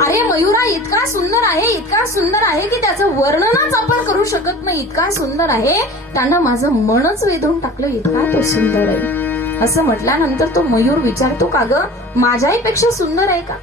अरे मयुरा, इतका सुंदर आहे, इतका सुंदर आहे की त्याचं वर्णनच आपण करू शकत नाही. इतका सुंदर आहे, त्यानं माझं मनच वेधून टाकलं, इतका तो सुंदर आहे. असं म्हटल्यानंतर तो मयूर विचारतो, का ग माझ्याहीपेक्षा सुंदर आहे का.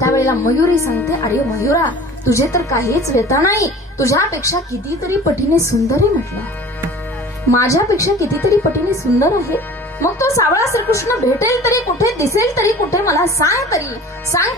त्यावेळेला मयुरी सांगते, अरे मयुरा, तुझे तर काहीच व्यथा नाही, तुझ्यापेक्षा कितीतरी पटीने सुंदर आहे. म्हटलं माझ्यापेक्षा कितीतरी पटीने सुंदर आहे. मग तो सावळा श्रीकृष्ण भेटेल तरी कुठे, दिसेल तरी कुठे, मला सांग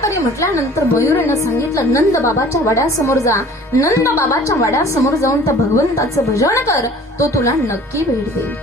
तरी म्हटल्यानंतर मयुरीनं सांगितलं, नंद बाबाच्या वाड्यासमोर जा. नंद बाबाच्या वाड्यासमोर जाऊन त्या भगवंताचं भजन कर, तो तुला नक्की भेट देईल.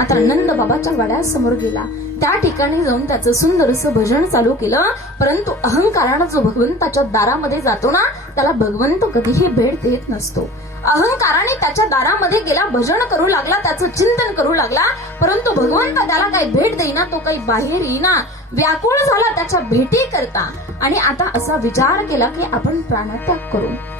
आता नंद बाबाच्या वाड्यासमोर गेला. त्या ठिकाणी जाऊन त्याचं सुंदरसं भजन चालू केलं. परंतु अहंकारानं जो भगवंताच्या दारामध्ये जातो ना, त्याला भगवंत कधीही भेट देत नसतो. अहंकाराने त्याच्या दारामध्ये गेला, भजन करू लागला, त्याचं चिंतन करू लागला, परंतु भगवंत त्याला काही भेट देईना. तो काही बाहेर येईना. व्याकुळ झाला त्याच्या भेटी करता. आणि आता असा विचार केला की आपण प्राणत्याग करू.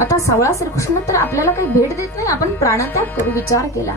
आता सावळा श्रीकृष्ण तर आपल्याला काही भेट देत नाही, आपण प्राणत्याग करू विचार केला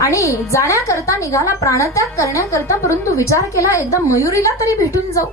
आणि जाण्याकरता निघाला, प्राणत्याग करण्याकरता. परंतु विचार केला एकदा मयुरीला तरी भेटून जाऊ.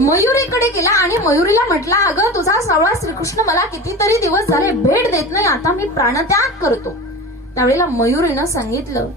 मयुरीकडे गेला आणि मयुरीला म्हटला, अगं तुझा सावळा श्रीकृष्ण मला कितीतरी दिवस झाले भेट देत नाही, आता मी प्राणत्याग करतो. त्यावेळेला मयुरीनं सांगितलं,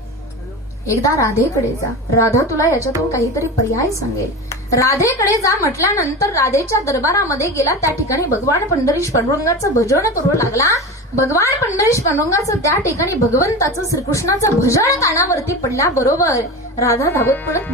एकदा राधेकडे जा, राधा तुला याच्यातून काहीतरी पर्याय सांगेल. राधेकडे जा म्हटल्यानंतर राधेच्या दरबारामध्ये गेला. त्या ठिकाणी भगवान पंढरीश पांडुरंगाचं भजन करू लागला. भगवान पंढरीश पांडुरंगाचं त्या ठिकाणी भगवंताचं श्रीकृष्णाचं भजन कानावरती पडल्याबरोबर राधा धावत पडत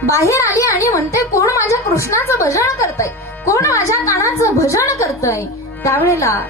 बाहेर आली आणि म्हणते, कोण माझ्या कृष्णाचं भजन करतय, कोण माझ्या कानाचं भजन करतय. त्यावेळेला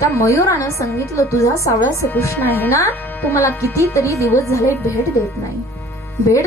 त्या मयुरानं सांगितलं, तुझा सावळा श्रीकृष्ण आहे ना, तो मला कितीतरी दिवस झाले भेट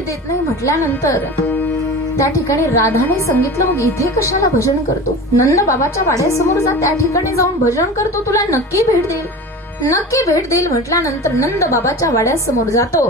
देत नाही म्हटल्यानंतर त्या ठिकाणी राधाने सांगितलं, मग इथे कशाला भजन करतो, नंद बाबाच्या वाड्यासमोर जा, त्या ठिकाणी जाऊन भजन करतो, तुला नक्की भेट देईल म्हटल्यानंतर नंद बाबाच्या वाड्यासमोर जातो.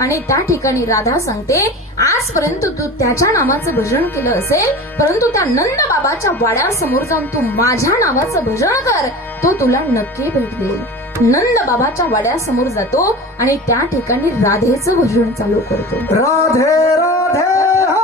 आणि त्या ठिकाणी राधा सांगते, आजपर्यंत तू त्याच्या नावाचं भजन केलं असेल, परंतु त्या नंद बाबाच्या वाड्यासमोर जाऊन तू माझ्या नावाचं भजन कर, तो तुला नक्की भेट देईल. नंद बाबाच्या वाड्यासमोर जातो आणि त्या ठिकाणी राधेचं भजन चालू करतो. राधे राधे हा,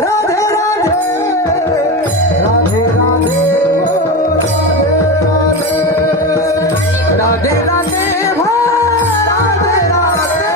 राधे राधे राधे राधे राधे राधे राधे हा, राधे राधे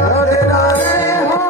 राधे राधे हा,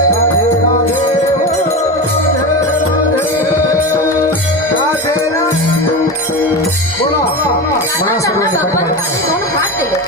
राधे राधे राधे राधे बोला ज्यांना भगवंताने दोन हात दिले,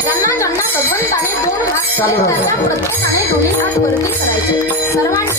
ज्यांना भगवंताने दोन हात दिले, त्यांना प्रत्येकाने दोन्ही हात वरती करायचे. सर्वांनी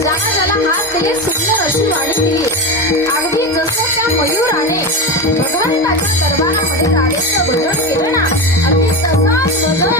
ज्याला हात दिले सुंदर अशी वाणी दिली. अगदी जसं त्या मयूराने भगवंताच्या दरबारामध्ये राधेचं भजन केलं ना, अगदी तसंच भजन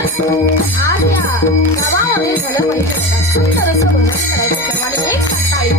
आज या गावामध्ये झालं पाहिजे. सुंदर असं भजन करायचं सर्वांनी. एक सत्ताळी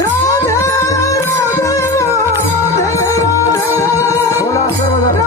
राधे राधे बोला सर्वजण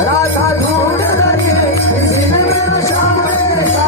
राधा ढूंढ रही इसने मेरा श्याम देखा.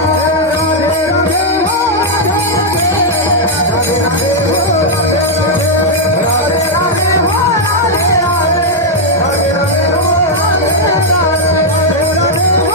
राधे राधे हो, राधे राधे राधे हो, राधे राधे राधे हो,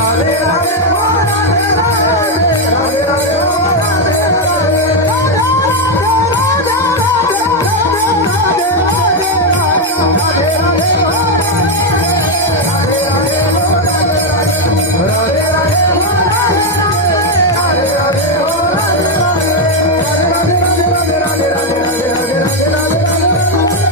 राधे राधे राधे हो, राधे राधे हो, राधे राधे हो,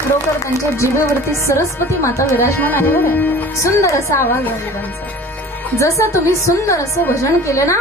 खरोखर त्यांच्या जिभेवरती सरस्वती माता विराजमान आहे बघा. सुंदर असा आवाज आहे त्यांचा. जसं तुम्ही सुंदर असं भजन केलं ना,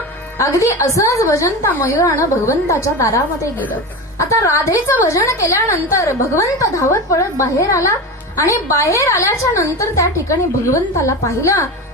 अगदी असंच भजन त्या मयूरानं भगवंताच्या दारामध्ये गेलं. आता राधेचं भजन केल्यानंतर भगवंत धावत पळत बाहेर आला आणि बाहेर आल्याच्या नंतर त्या ठिकाणी भगवंताला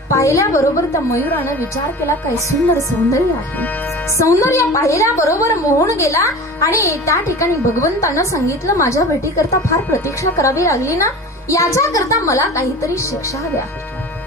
पाहिल्याबरोबर त्या मयूरानं विचार केला, काय सुंदर सौंदर्य आहे. सौंदर्य पाहिल्याबरोबर मोहून गेला आणि त्या ठिकाणी भगवंतानं सांगितलं, माझ्या भेटीकरता फार प्रतीक्षा करावी लागली ना, याच्याकरता मला काहीतरी शिक्षा द्या,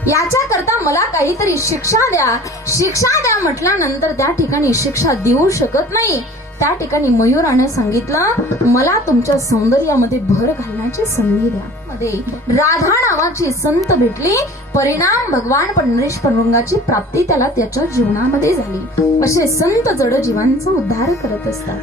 याच्याकरता मला काहीतरी शिक्षा द्या. शिक्षा द्या म्हटल्यानंतर त्या ठिकाणी शिक्षा देऊ शकत नाही. त्या ठिकाणी मयूराने सांगितलं, मला तुमच्या सौंदर्यामध्ये भर घालण्याची संधी द्या. मध्ये राधा नावाची संत भेटली. परिणाम भगवान पंढरीश पांडुरंगाची प्राप्ती त्याला त्याच्या जीवनामध्ये झाली. असे संत जड जीवांचा उद्धार करत असतात.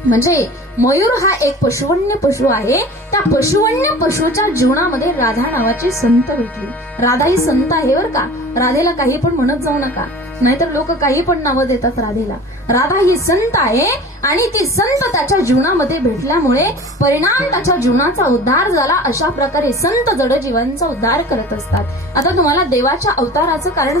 म्हणजे मयूर हा एक पशुवन्य पशु आहे. त्या पशुवन्य पशुच्या जीवनामध्ये राधा नावाची संत भेटली. राधा ही संत आहे बर का. राधेला काही पण म्हणत जाऊ नका, नाहीतर लोक काही पण नावं देतात राधेला. राधा ही संत आहे आणि ती संत त्याच्या जीवनामध्ये भेटल्यामुळे परिणाम त्याच्या जीवनाचा उद्धार झाला. अशा प्रकारे संत जड जीवांचा उद्धार करत असतात. आता तुम्हाला देवाच्या अवताराचं कारण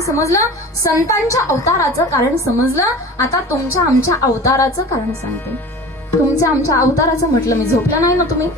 समजलं, संतांच्या अवताराचं कारण समजलं. आता तुमच्या आमच्या अवताराचं कारण सांगते. तुमच्या आमच्या अवताराचं म्हटलं मी, झोपला नाही ना तुम्ही?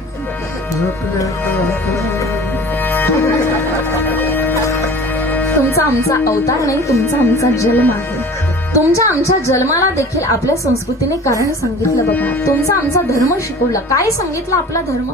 तुमचा आमचा अवतार नाही, तुमचा आमचा जन्म आहे. तुमच्या आमच्या जन्माला देखील आपल्या संस्कृतीने कारण सांगितलं बघा. तुमचा आमचा धर्म शिकवला. काय सांगितलं? आपला धर्म.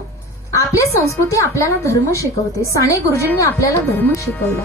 आपली संस्कृती आपल्याला धर्म शिकवते. साने गुरुजींनी आपल्याला धर्म शिकवला.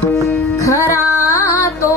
खरा तो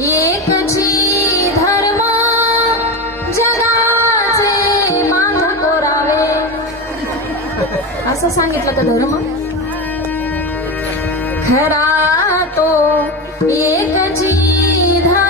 एकची धर्म जगाचे माग कोरावे, असं सांगितलं तर धर्म. खरा तो एकची धर्म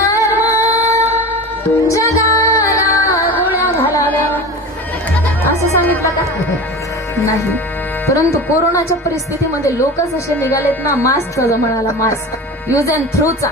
नाही. परंतु कोरोनाच्या परिस्थितीमध्ये लोकच असे निघालेत ना, मास्कचा जमानाला मास्क यूज अँड थ्रोचा.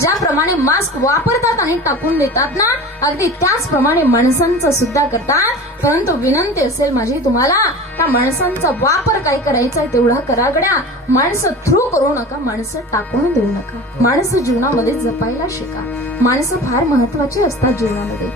ज्याप्रमाणे मास्क वापरतात आणि टाकून देतात ना, अगदी त्याचप्रमाणे माणसांचं सुद्धा करतात. परंतु विनंती असेल माझी तुम्हाला, त्या माणसांचा वापर काय करायचा आहे तेवढा करा गड्या. माणसं थ्रू करू नका, माणसं टाकून देऊ नका. माणसं जीवनामध्ये जपायला शिका. माणसं फार महत्वाची असतात जीवनामध्ये.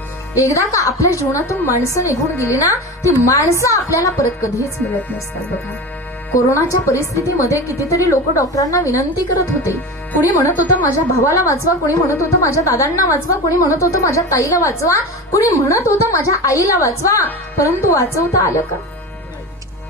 एकदा का आपल्या जीवनातून माणसं निघून गेली ना, ती माणसं आपल्याला परत कधीच मिळत नसतात. बघा, कोरोनाच्या परिस्थितीमध्ये कितीतरी लोक डॉक्टरांना विनंती करत होते. कुणी म्हणत होतं माझ्या भावाला वाचवा, कुणी म्हणत होतं माझ्या दादांना वाचवा, कुणी म्हणत होतं माझ्या ताईला वाचवा, कुणी म्हणत होतं माझ्या आईला वाचवा. परंतु वाचवता आलं का?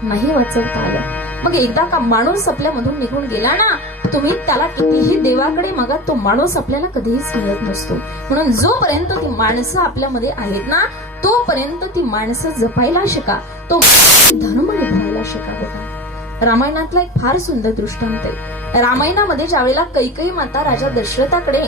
नाही वाचवता आलं. मग एकदा का माणूस आपल्यामधून निघून गेला ना, तुम्ही त्याला कितीही देवाकडे मागा, तो माणूस आपल्याला कधीच मिळत नसतो. म्हणून जोपर्यंत ती माणसं आपल्यामध्ये आहेत ना, तोपर्यंत ती माणसं जपायला शिका. तो धर्म निभावायला शिका. बघा, रामायणातला एक फार सुंदर दृष्टांत आहे. रामायणामध्ये ज्यावेळेला कैकेयी माता राजा दशरथाकडे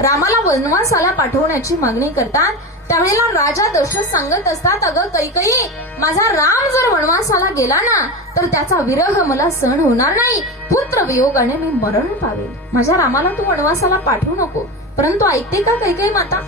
रामाला वनवासाला पाठवण्याची मागणी करतात, त्यावेळेला राजा दशरथ सांगत असतात, अगं कैकेयी, माझा राम जर वनवासाला गेला ना, तर त्याचा विरह मला सहन होणार नाही. पुत्र वियोगाने मी मरण पावेल. माझ्या रामाला तू वनवासाला पाठवू नको. परंतु ऐकते का कैकेयी माता?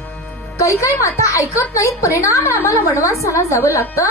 कैकेयी माता ऐकत नाहीत. परिणाम रामाला वनवासाला जावं लागतं.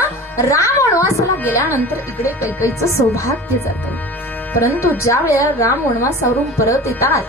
राम वनवासाला गेल्यानंतर इकडे कैकेयीचं सौभाग्य जातं. परंतु ज्या वेळेला राम वनवासावरून परत येतात,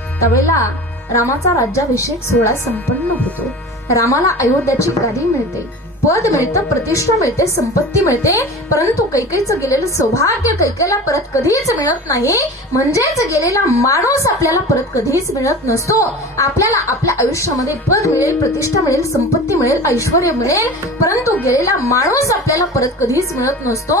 त्यावेळेला रामाचा राज्याभिषेक सोहळा संपन्न होतो. रामाला अयोध्याची गादी मिळते, पद मिळतं, प्रतिष्ठा मिळते, संपत्ती मिळते. परंतु कैकेयीचं गेलेलं सौभाग्य कैकेयीला परत कधीच मिळत नाही. म्हणजेच गेलेला माणूस आपल्याला परत कधीच मिळत नसतो. आपल्याला आपल्या आयुष्यामध्ये पद मिळेल, प्रतिष्ठा मिळेल, संपत्ती मिळेल, ऐश्वर्य मिळेल, परंतु गेलेला माणूस आपल्याला परत कधीच मिळत नसतो.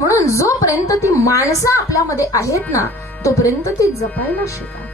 म्हणून जोपर्यंत ती माणसं आपल्यामध्ये आहेत ना, तोपर्यंत ती जपायला शिका.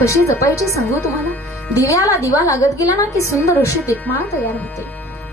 कशी जपायची सांगू तुम्हाला. दिव्याला दिवा लागत गेला ना, की सुंदर अशी दीपमाळ तयार होते.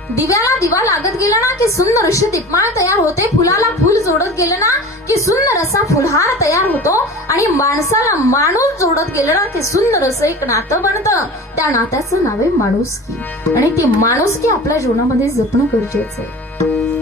दिव्याला दिवा लागत गेला ना, की सुंदर अशी दीपमाळ तयार होते. फुलाला फुल जोडत गेलं ना, की सुंदर असा फुलहार तयार होतो. आणि माणसाला माणूस जोडत गेलं ना, की सुंदर असं एक नातं बनतं. त्या नात्याचं नाव आहे माणुसकी. आणि ती माणुसकी आपल्या जीवनामध्ये जपणं गरजेचं आहे.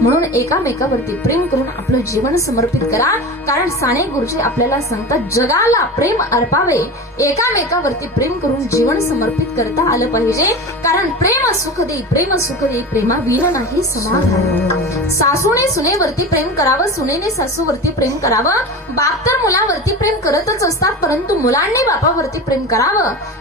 म्हणून एकामेकावरती प्रेम करून आपलं जीवन समर्पित करा. कारण साने गुरुजी आपल्याला सांगतात, जगाला प्रेम अर्पावे. एकामेकावरती प्रेम करून जीवन समर्पित करता आलं पाहिजे. कारण प्रेम सुख दे, प्रेम सुख दे, प्रेमाविन नाही समाधान. सासूने सुनेवरती प्रेम करावं, सुनेने सासूवरती प्रेम करावं. बाप तर मुलावरती प्रेम करतच असतात, परंतु मुलांनी बापावरती प्रेम करावं.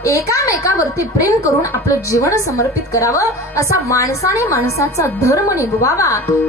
एकामेकावरती प्रेम करून आपलं जीवन समर्पित करावं. असा माणसाने माणसाचा धर्म निभवावा.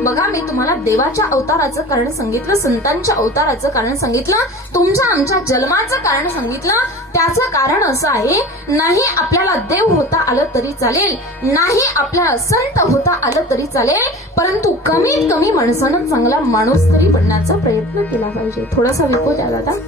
बघा, मी तुम्हाला देवाच्या अवताराचं कारण सांगितलं, संतांच्या अवताराचं कारण सांगितलं, तुमच्या आमच्या जन्माचं कारण सांगितलं. त्याचं कारण असं आहे, नाही आपल्याला देव होता आलं तरी चालेल, नाही आपल्याला संत होता आलं तरी चालेल, परंतु कमीत कमी माणसानं चांगला माणूस तरी बनण्याचा प्रयत्न केला पाहिजे. थोडासा विको द्या दादा.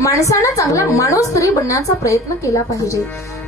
माणसानं चांगला माणूस तरी बनण्याचा प्रयत्न केला पाहिजे.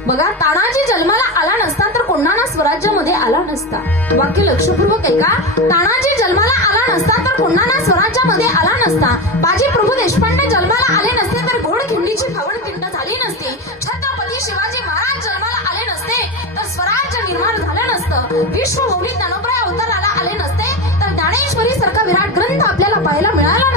बघा, तानाजी जन्माला आला नसता तर कोणाला स्वराज्यामध्ये आला नसता. वाक्य लक्षपूर्वक ऐका. तानाजी जन्माला आला नसता तर कोणाला स्वराज्यामध्ये आला नसता. बाजी प्रभू देशपांडे जन्माला आले नसते तर घोडखिंडीची खावणखिंड झाली नसती. छत्रपती शिवाजी महाराज जन्माला आले नसते तर स्वराज्य निर्माण झालं नसतं. विश्वमौली ज्ञानोबराय अवताराला आले नसते तर ज्ञानेश्वरी सारखा विराट ग्रंथ आपल्याला पाहायला मिळाला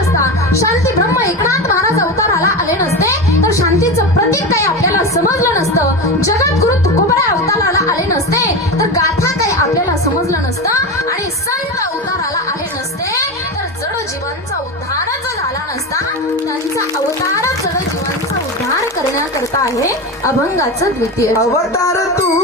नसता. शांती ब्रह्म एकनाथ महाराज अवताराला आले नसते तर शांतीचं प्रतीक काही आपल्याला समजलं नसतं. जगद्गुरु तुकोबराय अवताराला आले नसते तर गाथा काही आपल्याला समजलं नसतं. आणि संत अवताराला आले नसते तर जड जीवांचा उद्धारच झाला नसता. त्यांचा अवतार जड जीवांचा उद्धार करण्याकरता आहे अभंगाचं द्वितीय अवतार तू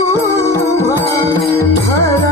अवतार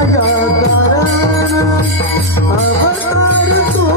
तू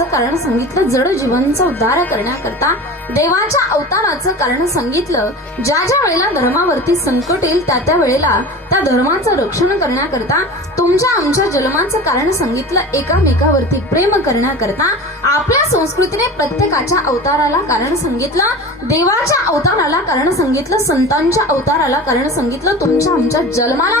कारण सांगितलं, जड जीवांचा उद्धार करण्याकरता देवाच्या अवताराचं कारण सांगितलं. ज्या ज्या वेळेला धर्मावरती संकट येईल त्या त्या वेळेला त्या धर्माचं रक्षण करण्याकरता तुमच्या आमच्या जन्माचं कारण सांगितलं. एकामेकावरती प्रेम करण्याकरता आपल्या संस्कृतीने प्रत्येकाच्या अवताराला कारण सांगितलं. देवाच्या अवताराला कारण सांगितलं, संतांच्या अवताराला कारण सांगितलं, तुमच्या आमच्या जन्माला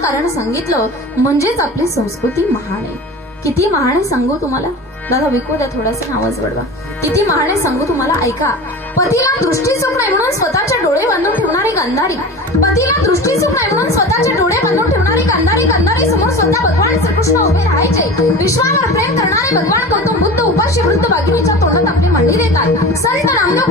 कारण सांगितलं. म्हणजेच आपली संस्कृती महान आहे. किती महान आहे सांगू तुम्हाला. दादा विकू द्या थोडासा, आवाज वाढवा. किती महान आहे सांगू तुम्हाला, ऐका. पतीला दृष्टी चूक नाही म्हणून स्वतःचे डोळे बांधून ठेवणारी गांधारी, पतीला दृष्टी चूक नाही म्हणून स्वतःचे डोळे बांधून ठेवणारी गांधारी, गांधारी समोर स्वतः भगवान श्रीकृष्ण उभे राहायचे. विश्वावर प्रेम करणारे भगवान गौतम बुद्ध उपाशी वृद्ध वाघिणीच्या तोंडात आपली मांडी देतात. संत नामदेव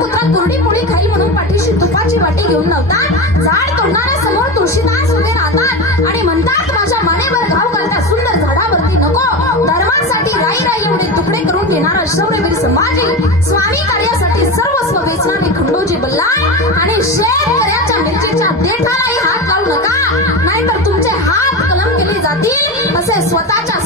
पुत्रात कोरडी पोळी खाईल म्हणून पाठीशी तुपाची वाटी घेऊन नव्हतात. झाड तोडणाऱ्या समोर तुळशीदास उभे राहतात आणि म्हणतात, माझ्या मानेवर घाव घालता सुंदर झाडावरती नको. धर्मासाठी राई राई एवढे तुकडे करून घेणारा शौर्यवीर संभाजी, स्वामी कार्यासाठी सर्वस्व वेचणारे खंडोजी बल्लाळ आणि शेतकऱ्याच्या मिरचीच्या देठालाही हात लावू नका, नाहीतर तुमचे हात कलम केले जातील, असे स्वतःच्या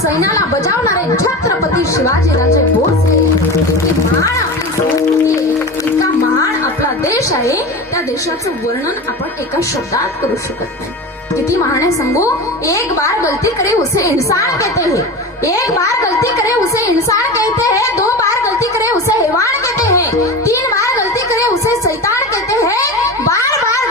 सैन्याला बजावणारे छत्रपती शिवाजीराजे भोसले. इतकी महान आपली संस्कृती आहे, इतका महान आपला देश आहे. त्या देशाचं वर्णन आपण एका शब्दात करू शकत नाही. किती महान है संगो. एक बार गलती करे उसे इंसान कहते हैं, एक बार गलती करे उसे इंसान कहते हैं, दो बार गलती करे उसे हैवान कहते हैं, तीन बार गलती करे उसे शैतान कहते हैं, बार बार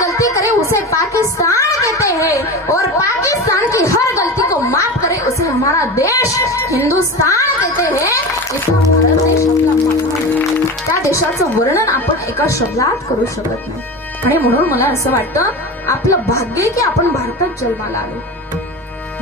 गलती करे उसे पाकिस्तान कहते हैं, और पाकिस्तान की हर गलती को माफ करे उसे हमारा देश हिंदुस्तान कहते हैं. इतना भारत देश आपला महान, त्या देशाचं वर्णन आपण एका शब्दात करू शकत नाही. आणि म्हणून मला असं वाटतं, आपलं भाग्य आहे की आपण भारतात जन्माला आलो.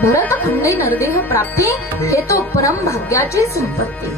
भरतखंडे नरदेह प्राप्ती हे तो परम भाग्याची संपत्ती.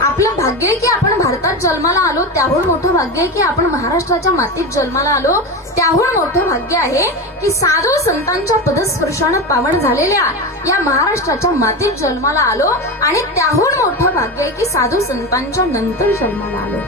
आपलं भाग्य आहे की आपण भारतात जन्माला आलो, त्याहून मोठं भाग्य आहे की आपण महाराष्ट्राच्या मातीत जन्माला आलो. त्याहून मोठं भाग्य आहे की साधू संतांच्या पदस्पर्शानं पावन झालेल्या या महाराष्ट्राच्या मातीत जन्माला आलो. आणि त्याहून मोठं भाग्य आहे की साधू संतांच्या नंतर जन्माला आलो.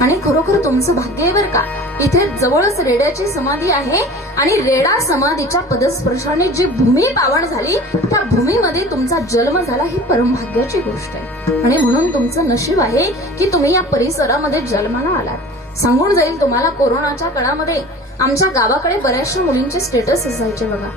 आणि खरोखर तुमचं भाग्य आहे बरं का. इथे जवळच रेड्याची समाधी आहे आणि रेडा समाधीच्या पदस्पर्शाने जी भूमी पावन झाली, त्या भूमीमध्ये तुमचा जन्म झाला, ही परमभाग्याची गोष्ट आहे. आणि म्हणून तुमचं नशीब आहे की तुम्ही या परिसरामध्ये जन्माला आलात. सांगून जाईल तुम्हाला, कोरोनाच्या काळामध्ये आमच्या गावाकडे बऱ्याचशा मुलींचे स्टेटस असायचे बघा.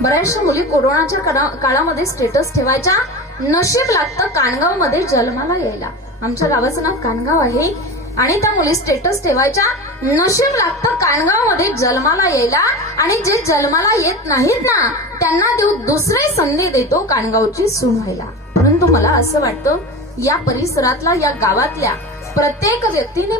बऱ्याचशा मुली कोरोनाच्या काळामध्ये स्टेटस ठेवायच्या, नशीब लागतं कानगाव मध्ये जन्माला यायला. आमच्या गावाचं नाव कानगाव आहे. आणि त्या मुली स्टेटस ठेवायच्या, नशीब लागतं कानगाव मध्ये जन्माला यायला, आणि जे जन्माला येत नाहीत ना त्यांना देऊ दुसरी संधी देतो कानगावची सून व्हायला. परंतु मला असं वाटतं, या परिसरातला या गावातल्या प्रत्येक व्यक्तीने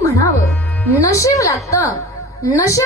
म्हणावं, नशीब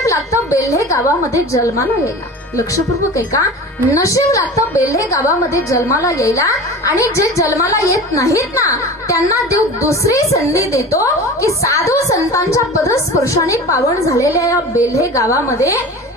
लागतं बेल्हे गावामध्ये जन्माला यायला. लक्षपूर्वक आहे का. नशीब लागतं बेल्हे गावामध्ये जन्माला यायला, आणि जे जन्माला येत नाहीत ना त्यांना देव दुसरी संधी देतो की साधू संतांच्या पदस्पर्शाने पावन झालेल्या या बेल्हे गावामध्ये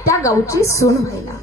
त्या गावची सून व्हायला.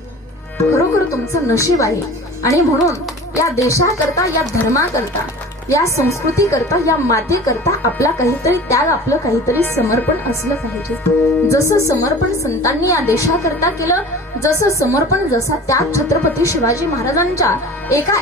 खरोखर तुमचं नशीब आहे. आणि म्हणून या देशाकरता, या धर्माकरता, या संस्कृतीकरता, या मातीकरता आपला काहीतरी त्याग, आपलं काहीतरी समर्पण असलं पाहिजे. जसं समर्पण संतांनी या देशाकरता केलं, जसं समर्पण, जसा त्याग छत्रपती शिवाजी महाराजांच्या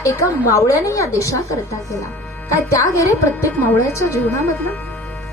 एका मावळ्याने या देशाकरता केला. काय त्याग आहे रे प्रत्येक मावळ्याच्या जीवनामधला.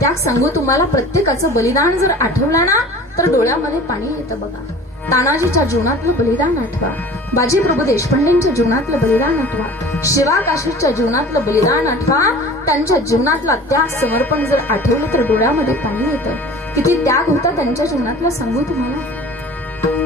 त्याग सांगू तुम्हाला, प्रत्येकाचं बलिदान जर आठवलं ना तर डोळ्यामध्ये पाणी येतं बघा. तानाजीच्या जीवनातलं बलिदान आठवा, बाजीप्रभू देशपांडेंच्या जीवनातलं बलिदान आठवा, शिवा काशीच्या जीवनातलं बलिदान आठवा. त्यांच्या जीवनातला त्याग, समर्पण जर आठवलं तर डोळ्यामध्ये पाणी येतं. किती त्याग होता त्यांच्या जीवनातला सांगू तुम्हाला.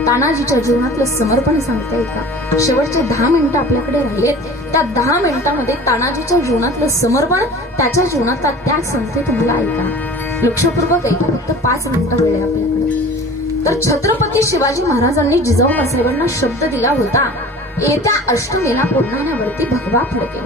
तानाजीच्या जीवनातलं समर्पण सांगताय का. शेवटचे 10 मिनिटं आपल्याकडे राहिलेत, त्या 10 मिनिटांमध्ये तानाजीच्या जीवनातलं समर्पण, त्याच्या जीवनातला त्याग सांगते तुम्हाला. ऐका, लक्षपूर्वक ऐका. फक्त 5 मिनिटं वेळ आहे आपल्याकडे. तर छत्रपती शिवाजी महाराजांनी जिजाऊ साहेबांना शब्द दिला होता, येत्या अष्टमीला कोंढाण्यावरती भगवा फडकेल.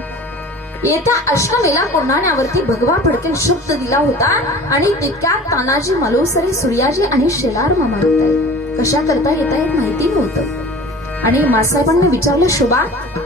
येत्या अष्टमीला कोंढाण्यावरती भगवा फडकेल शब्द दिला होता. आणि तितक्यात तानाजी, मालुसरे, सूर्याजी आणि शेलार मामा येत आहेत. कशा करता येत आहेत माहिती नव्हतं. आणि मासाहेबांनी विचारलं, शोभा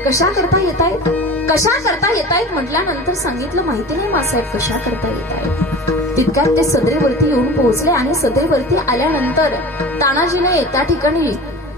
कशा करता येत आहेत, कशा करता येत आहेत म्हटल्यानंतर सांगितलं, माहिती नाही मासाहेब कशा करता येत आहेत. तितक्यात ते सदरेवरती येऊन पोहोचले. आणि सदरेवरती आल्यानंतर तानाजीने त्या ठिकाणी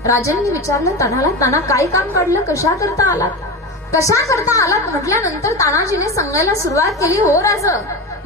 राजांनी विचारलं तानाला, ताना काय काम काढलं, कशा करता आलात, कशा करता आलात म्हटल्यानंतर तानाजीने सांगायला सुरुवात केली, हो राज,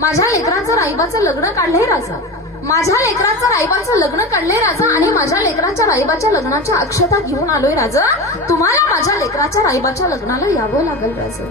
माझ्या लेकराचं राईबाचं लग्न काढलंय राजा, माझ्या लेकराचं राईबाचं लग्न काढलंय राजा, आणि माझ्या लेकराच्या राईबाच्या लग्नाच्या अक्षता घेऊन आलोय राजा. तुम्हाला माझ्या लेकराच्या राईबाच्या लग्नाला यावं लागेल राजा.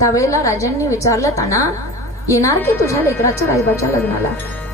त्यावेळेला राजांनी विचारलं, ताना येणार की तुझ्या लेकराच्या राईबाच्या लग्नाला?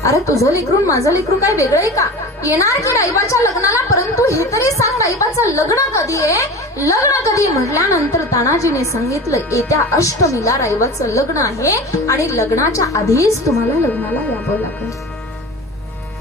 अरे तुझं लेकरून माझं लेकरू काय वेगळं आहे का? येणार की राईबाच्या लग्नाला, परंतु हे तरी सांग राईबाचं लग्न कधी आहे, लग्न कधी? म्हटल्यानंतर तानाजीने सांगितलं, येत्या अष्टमीला राईबाचं लग्न आहे आणि लग्नाच्या आधीच तुम्हाला लग्नाला यावं लागेल.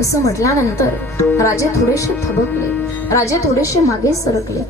असं म्हटल्यानंतर राजे थोडेसे थबकले, राजे थोडेसे मागे सरकले,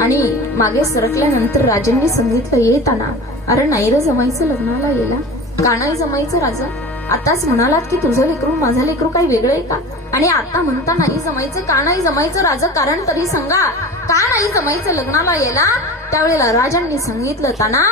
आणि मागे सरकल्यानंतर राजांनी सांगितलं, ये ताना, अरे नाही रे जमायचं लग्नाला येला, का नाही जमायचं राजा? आताच म्हणालात की तुझं लेकरू माझं लेकरू काही वेगळं आहे का, आणि आता म्हणता नाही जमायचं, का नाही जमायचं राजा? कारण तरी सांगा, का नाही जमायचं लग्नाला यायला? त्यावेळेला राजांनी सांगितलं, ताना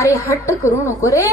अरे हट्ट करू नको रे,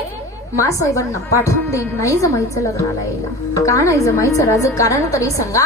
मासाहेबांना पाठवून देईन, नाही जमायचं लग्नाला यायला. का नाही जमायचं राजा? कारण तरी सांगा.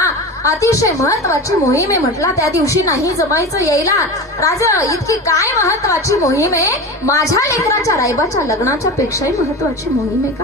अतिशय महत्वाची मोहीम आहे म्हटला, त्या दिवशी नाही जमायचं यायला. राजा इतकी काय महत्वाची मोहीम आहे? माझ्या लेकराच्या रायबाच्या लग्नाच्या पेक्षाही महत्वाची मोहीम आहे का?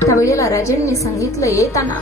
त्यावेळेला राजांनी सांगितलं, येताना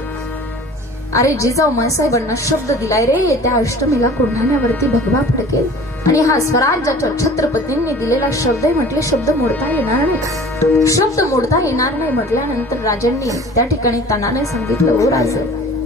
अरे जिजाऊ मासाहेबांना शब्द दिलाय रे, येत्या अष्टमीला कोंढाण्यावरती भगवा फडकेल, आणि हा स्वराज्याच्या छत्रपतींनी दिलेला शब्द आहे म्हटले, शब्द मोडता येणार नाही, शब्द मोडता येणार नाही. म्हटल्यानंतर राजांनी त्या ठिकाणी तानाने सांगितलं, ओ राज,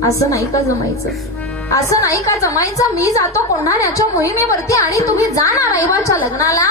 असं नाही का जमायचं, असं नाही का जमायचं? मी जातो कोंढाण्याच्या मोहिमेवरती आणि तुम्ही जाणार रायबाच्या लग्नाला,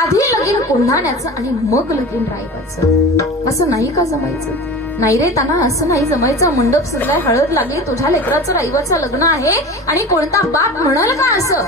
आधी लगीन कोंढाण्याचं आणि मग लगीन रायबाचं. असं नाही का जमायचं? नाही रे ताना, असं नाही जमायचं. मंडप सजलाय, हळद लागली, तुझ्या लेकराचं रायबाचं लग्न आहे, आणि कोणता बाप म्हणाल का असं?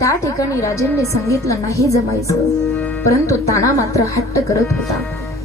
त्या ठिकाणी राजेंनी सांगितलं, नाही जमायचं. परंतु ताना मात्र हट्ट करत होता.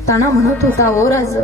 ताना म्हणत होता, ओ राज,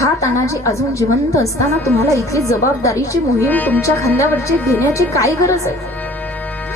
हा तानाजी अजून जिवंत असताना तुम्हाला इथली जबाबदारीची मोहीम तुमच्या खांद्यावरची घेण्याची काय गरज आहे?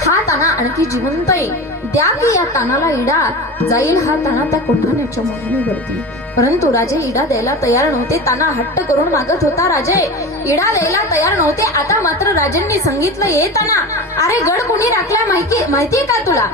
हा ताना आणखी जिवंत आहे, द्या की या तानाला इडा, जाईल हा ताना त्या कोंढाण्याच्या मोहिमेवरती. परंतु राजे इडा द्यायला तयार नव्हते. ताना हट्ट करून मागत होता, राजे इडा द्यायला तयार नव्हते. आता मात्र राजांनी सांगितलं, ये ताना, अरे गड कोणी राखलाय माहितीये का तुला?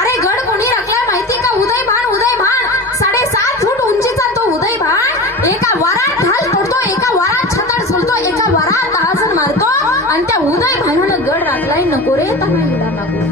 अरे गड कोणी राखलाय माहितीये का? उदयभान, उदयभान, 7.5 फूट उंचीचा तो उदयभान एका वरात ढाल फोडतो, एका वरात छताड सोडतो, एका वरात दहाजण मारतो, आणि त्या उदयभानानं गड राखलाय. नको रे ताना इडा मागू.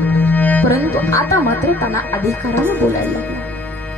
परंतु आता मात्र ताना अधिकारानं बोलायला लागला.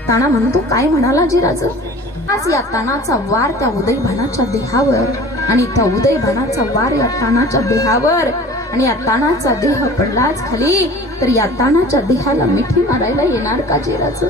ताना म्हणतो, काय म्हणाला जी राज? आज या तानाचा वार त्या उदयभानाच्या देहावर, आणि त्या उदयभानाचा वार या तानाच्या देहावर, आणि या तानाचा देह पडलाच खाली तर या तानाच्या देहाला मिठी मारायला येणार का जेराज?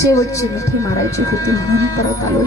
शेवटची मिठी मारायची होती म्हणून परत आलो.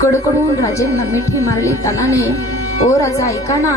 कडकडून राजेंना मिठी मारली तानाने. ओ राजा ऐका ना,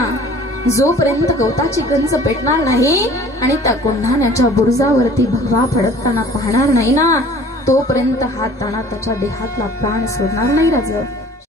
जोपर्यंत गवताची गंज पेटणार नाही आणि त्या कोंढाण्याच्या बुरुजावरती भगवा फडकताना पाहणार नाही ना, तोपर्यंत हा ताना त्याच्या देहातला प्राण सोडणार नाही राजा.